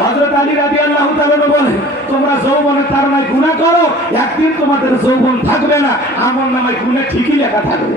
হযরত আলী রাদিয়াল্লাহু তাআলা বলেন, তোমরা যৌবনের তাড়নায় গুনাহ করো, একদিন তোমাদের যৌবন থাকবে না, আমলনামায় গুনাহ ঠিকই লেখা থাকবে।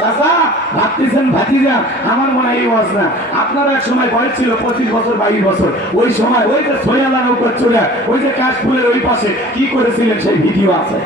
চাচা ভাবতেছেন ভাতিজা, আমার মনে হয় এই ওয়াজ না, আপনার এক সময় বয়স ছিল 25 বছর 22 বছর, ওই সময় ওই যে ছয়ালার উপর চলে, ওই যে কাশফুলের ওই পাশে কি করেছিলেন সেই ভিডিও আছে।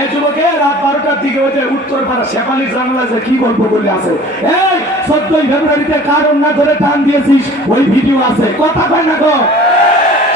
এই যুবকে রাত 12টার দিকে ওই যে উত্তরপাড়া শেফালির জানালায় কি গল্প করলে আছে, এই 14ই ফেব্রুয়ারিতে কারণ না ধরে টান দিয়েছিস, ওই ভিডিও আছে। কথা কয় না গো?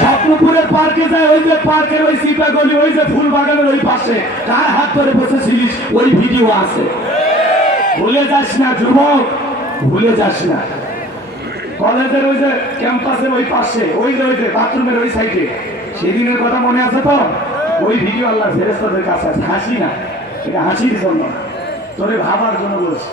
স্বপ্নপুরের পার্কে যায়, ওই যে পার্কের ওই সিপা গলি, ওই যে ফুল বাগানের ওই পাশে কার হাত ধরে বসেছিলিস, ওই ভিডিও আছে। ভুলে যাস না যুবক, ভুলে যাস না। কলেজের ওই যে ক্যাম্পাসের ওই পাশে, ওই যে বাথরুমের ওই সাইডে, সেদিনের কথা মনে আছে তো? ওই ভিডিও আল্লাহ ফেরেশতাদের কাছে আছে। হাসি না, এটা হাসির জন্য না, তোরে ভাবার জন্য বলছি।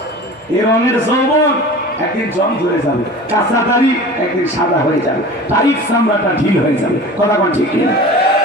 এই রঙের যৌবন একদিন জং ধরে যাবে, কাঁচা দাড়ি একদিন সাদা হয়ে যাবে, তারিখ চামড়াটা ঢিল হয়ে যাবে। কথা কোন ঠিক কিনা?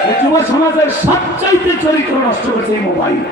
এই যুব সমাজের সবচাইতে চরিত্র নষ্ট করছে এই মোবাইল।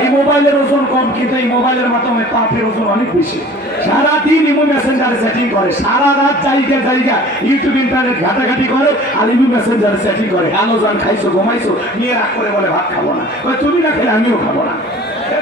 এই মোবাইলের ওজন কম, কিন্তু এই মোবাইলের মাধ্যমে পাপের ওজন অনেক বেশি। সারাদিন ইমো মেসেঞ্জারে সেটিং করে, সারা রাত জায়গা ইউটিউব ইন্টারনেট ঘাটাঘাটি করে, আর ইমো মেসেঞ্জারে সেটিং করে। হ্যালো জান, খাইছো ঘুমাইছো, নিয়ে রাগ করে বলে ভাত খাবো না। তুমি না খেলে আমিও খাবো না।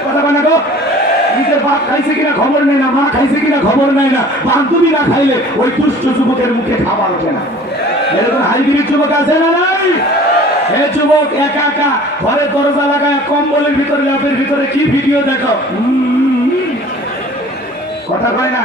কথা বলে গো, নিজের বাপ খাইছে কিনা খবর নেই না, মা খাইছে কিনা খবর নেই না, বান্ধবী না খাইলে ওই দুষ্ট যুবকের মুখে খাবার ওঠে না। এরকম হাইব্রিড যুবক আছে না নাই? হে যুবক, একা একা ঘরে দরজা লাগায় কম্বলের ভিতরে, ল্যাপের ভিতরে কি ভিডিও দেখো। কথা কয় না?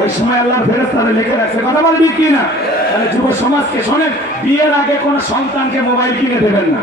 ওই সময় আল্লাহর ফেরেশতারা লিখে রাখছে। কথা বল ঠিক কি না? তাহলে যুব সমাজকে শোনেন, বিয়ের আগে কোন সন্তানকে মোবাইল কিনে দেবেন না।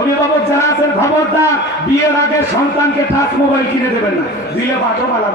অভিভাবক যারা আছেন খবরদার, বিয়ের আগে সন্তানকে টাচ মোবাইল কিনে দেবেন না, দিলে বাটোমালা।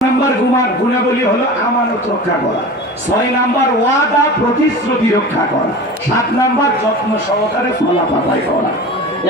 নাম্বার গুণাবলী হলো আমানত রক্ষা করা, 6 নাম্বার ওয়াদা প্রতিশ্রুতি রক্ষা করা, 7 নাম্বার যত্ন সহকারে সালাত আদায় করা।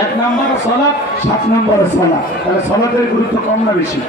1 নাম্বার সালাত, 7 নাম্বার সালাত। তাহলে সালাতের গুরুত্ব কম না বেশি?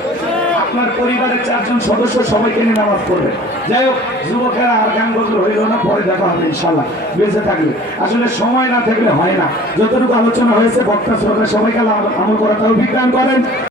আপনার পরিবারের 4 জন সদস্য সবাইকে নিয়ে নামাজ পড়বে। যাই হোক যুবকেরা, আর গান গজল হইল না, পরে দেখা হবে ইনশাল্লাহ বেঁচে থাকলে। আসলে সময় না থাকলে হয় না। যতটুকু আলোচনা হয়েছে বক্তা শ্রোতা সবাইকে আমল করা তৌফিক দান করেন।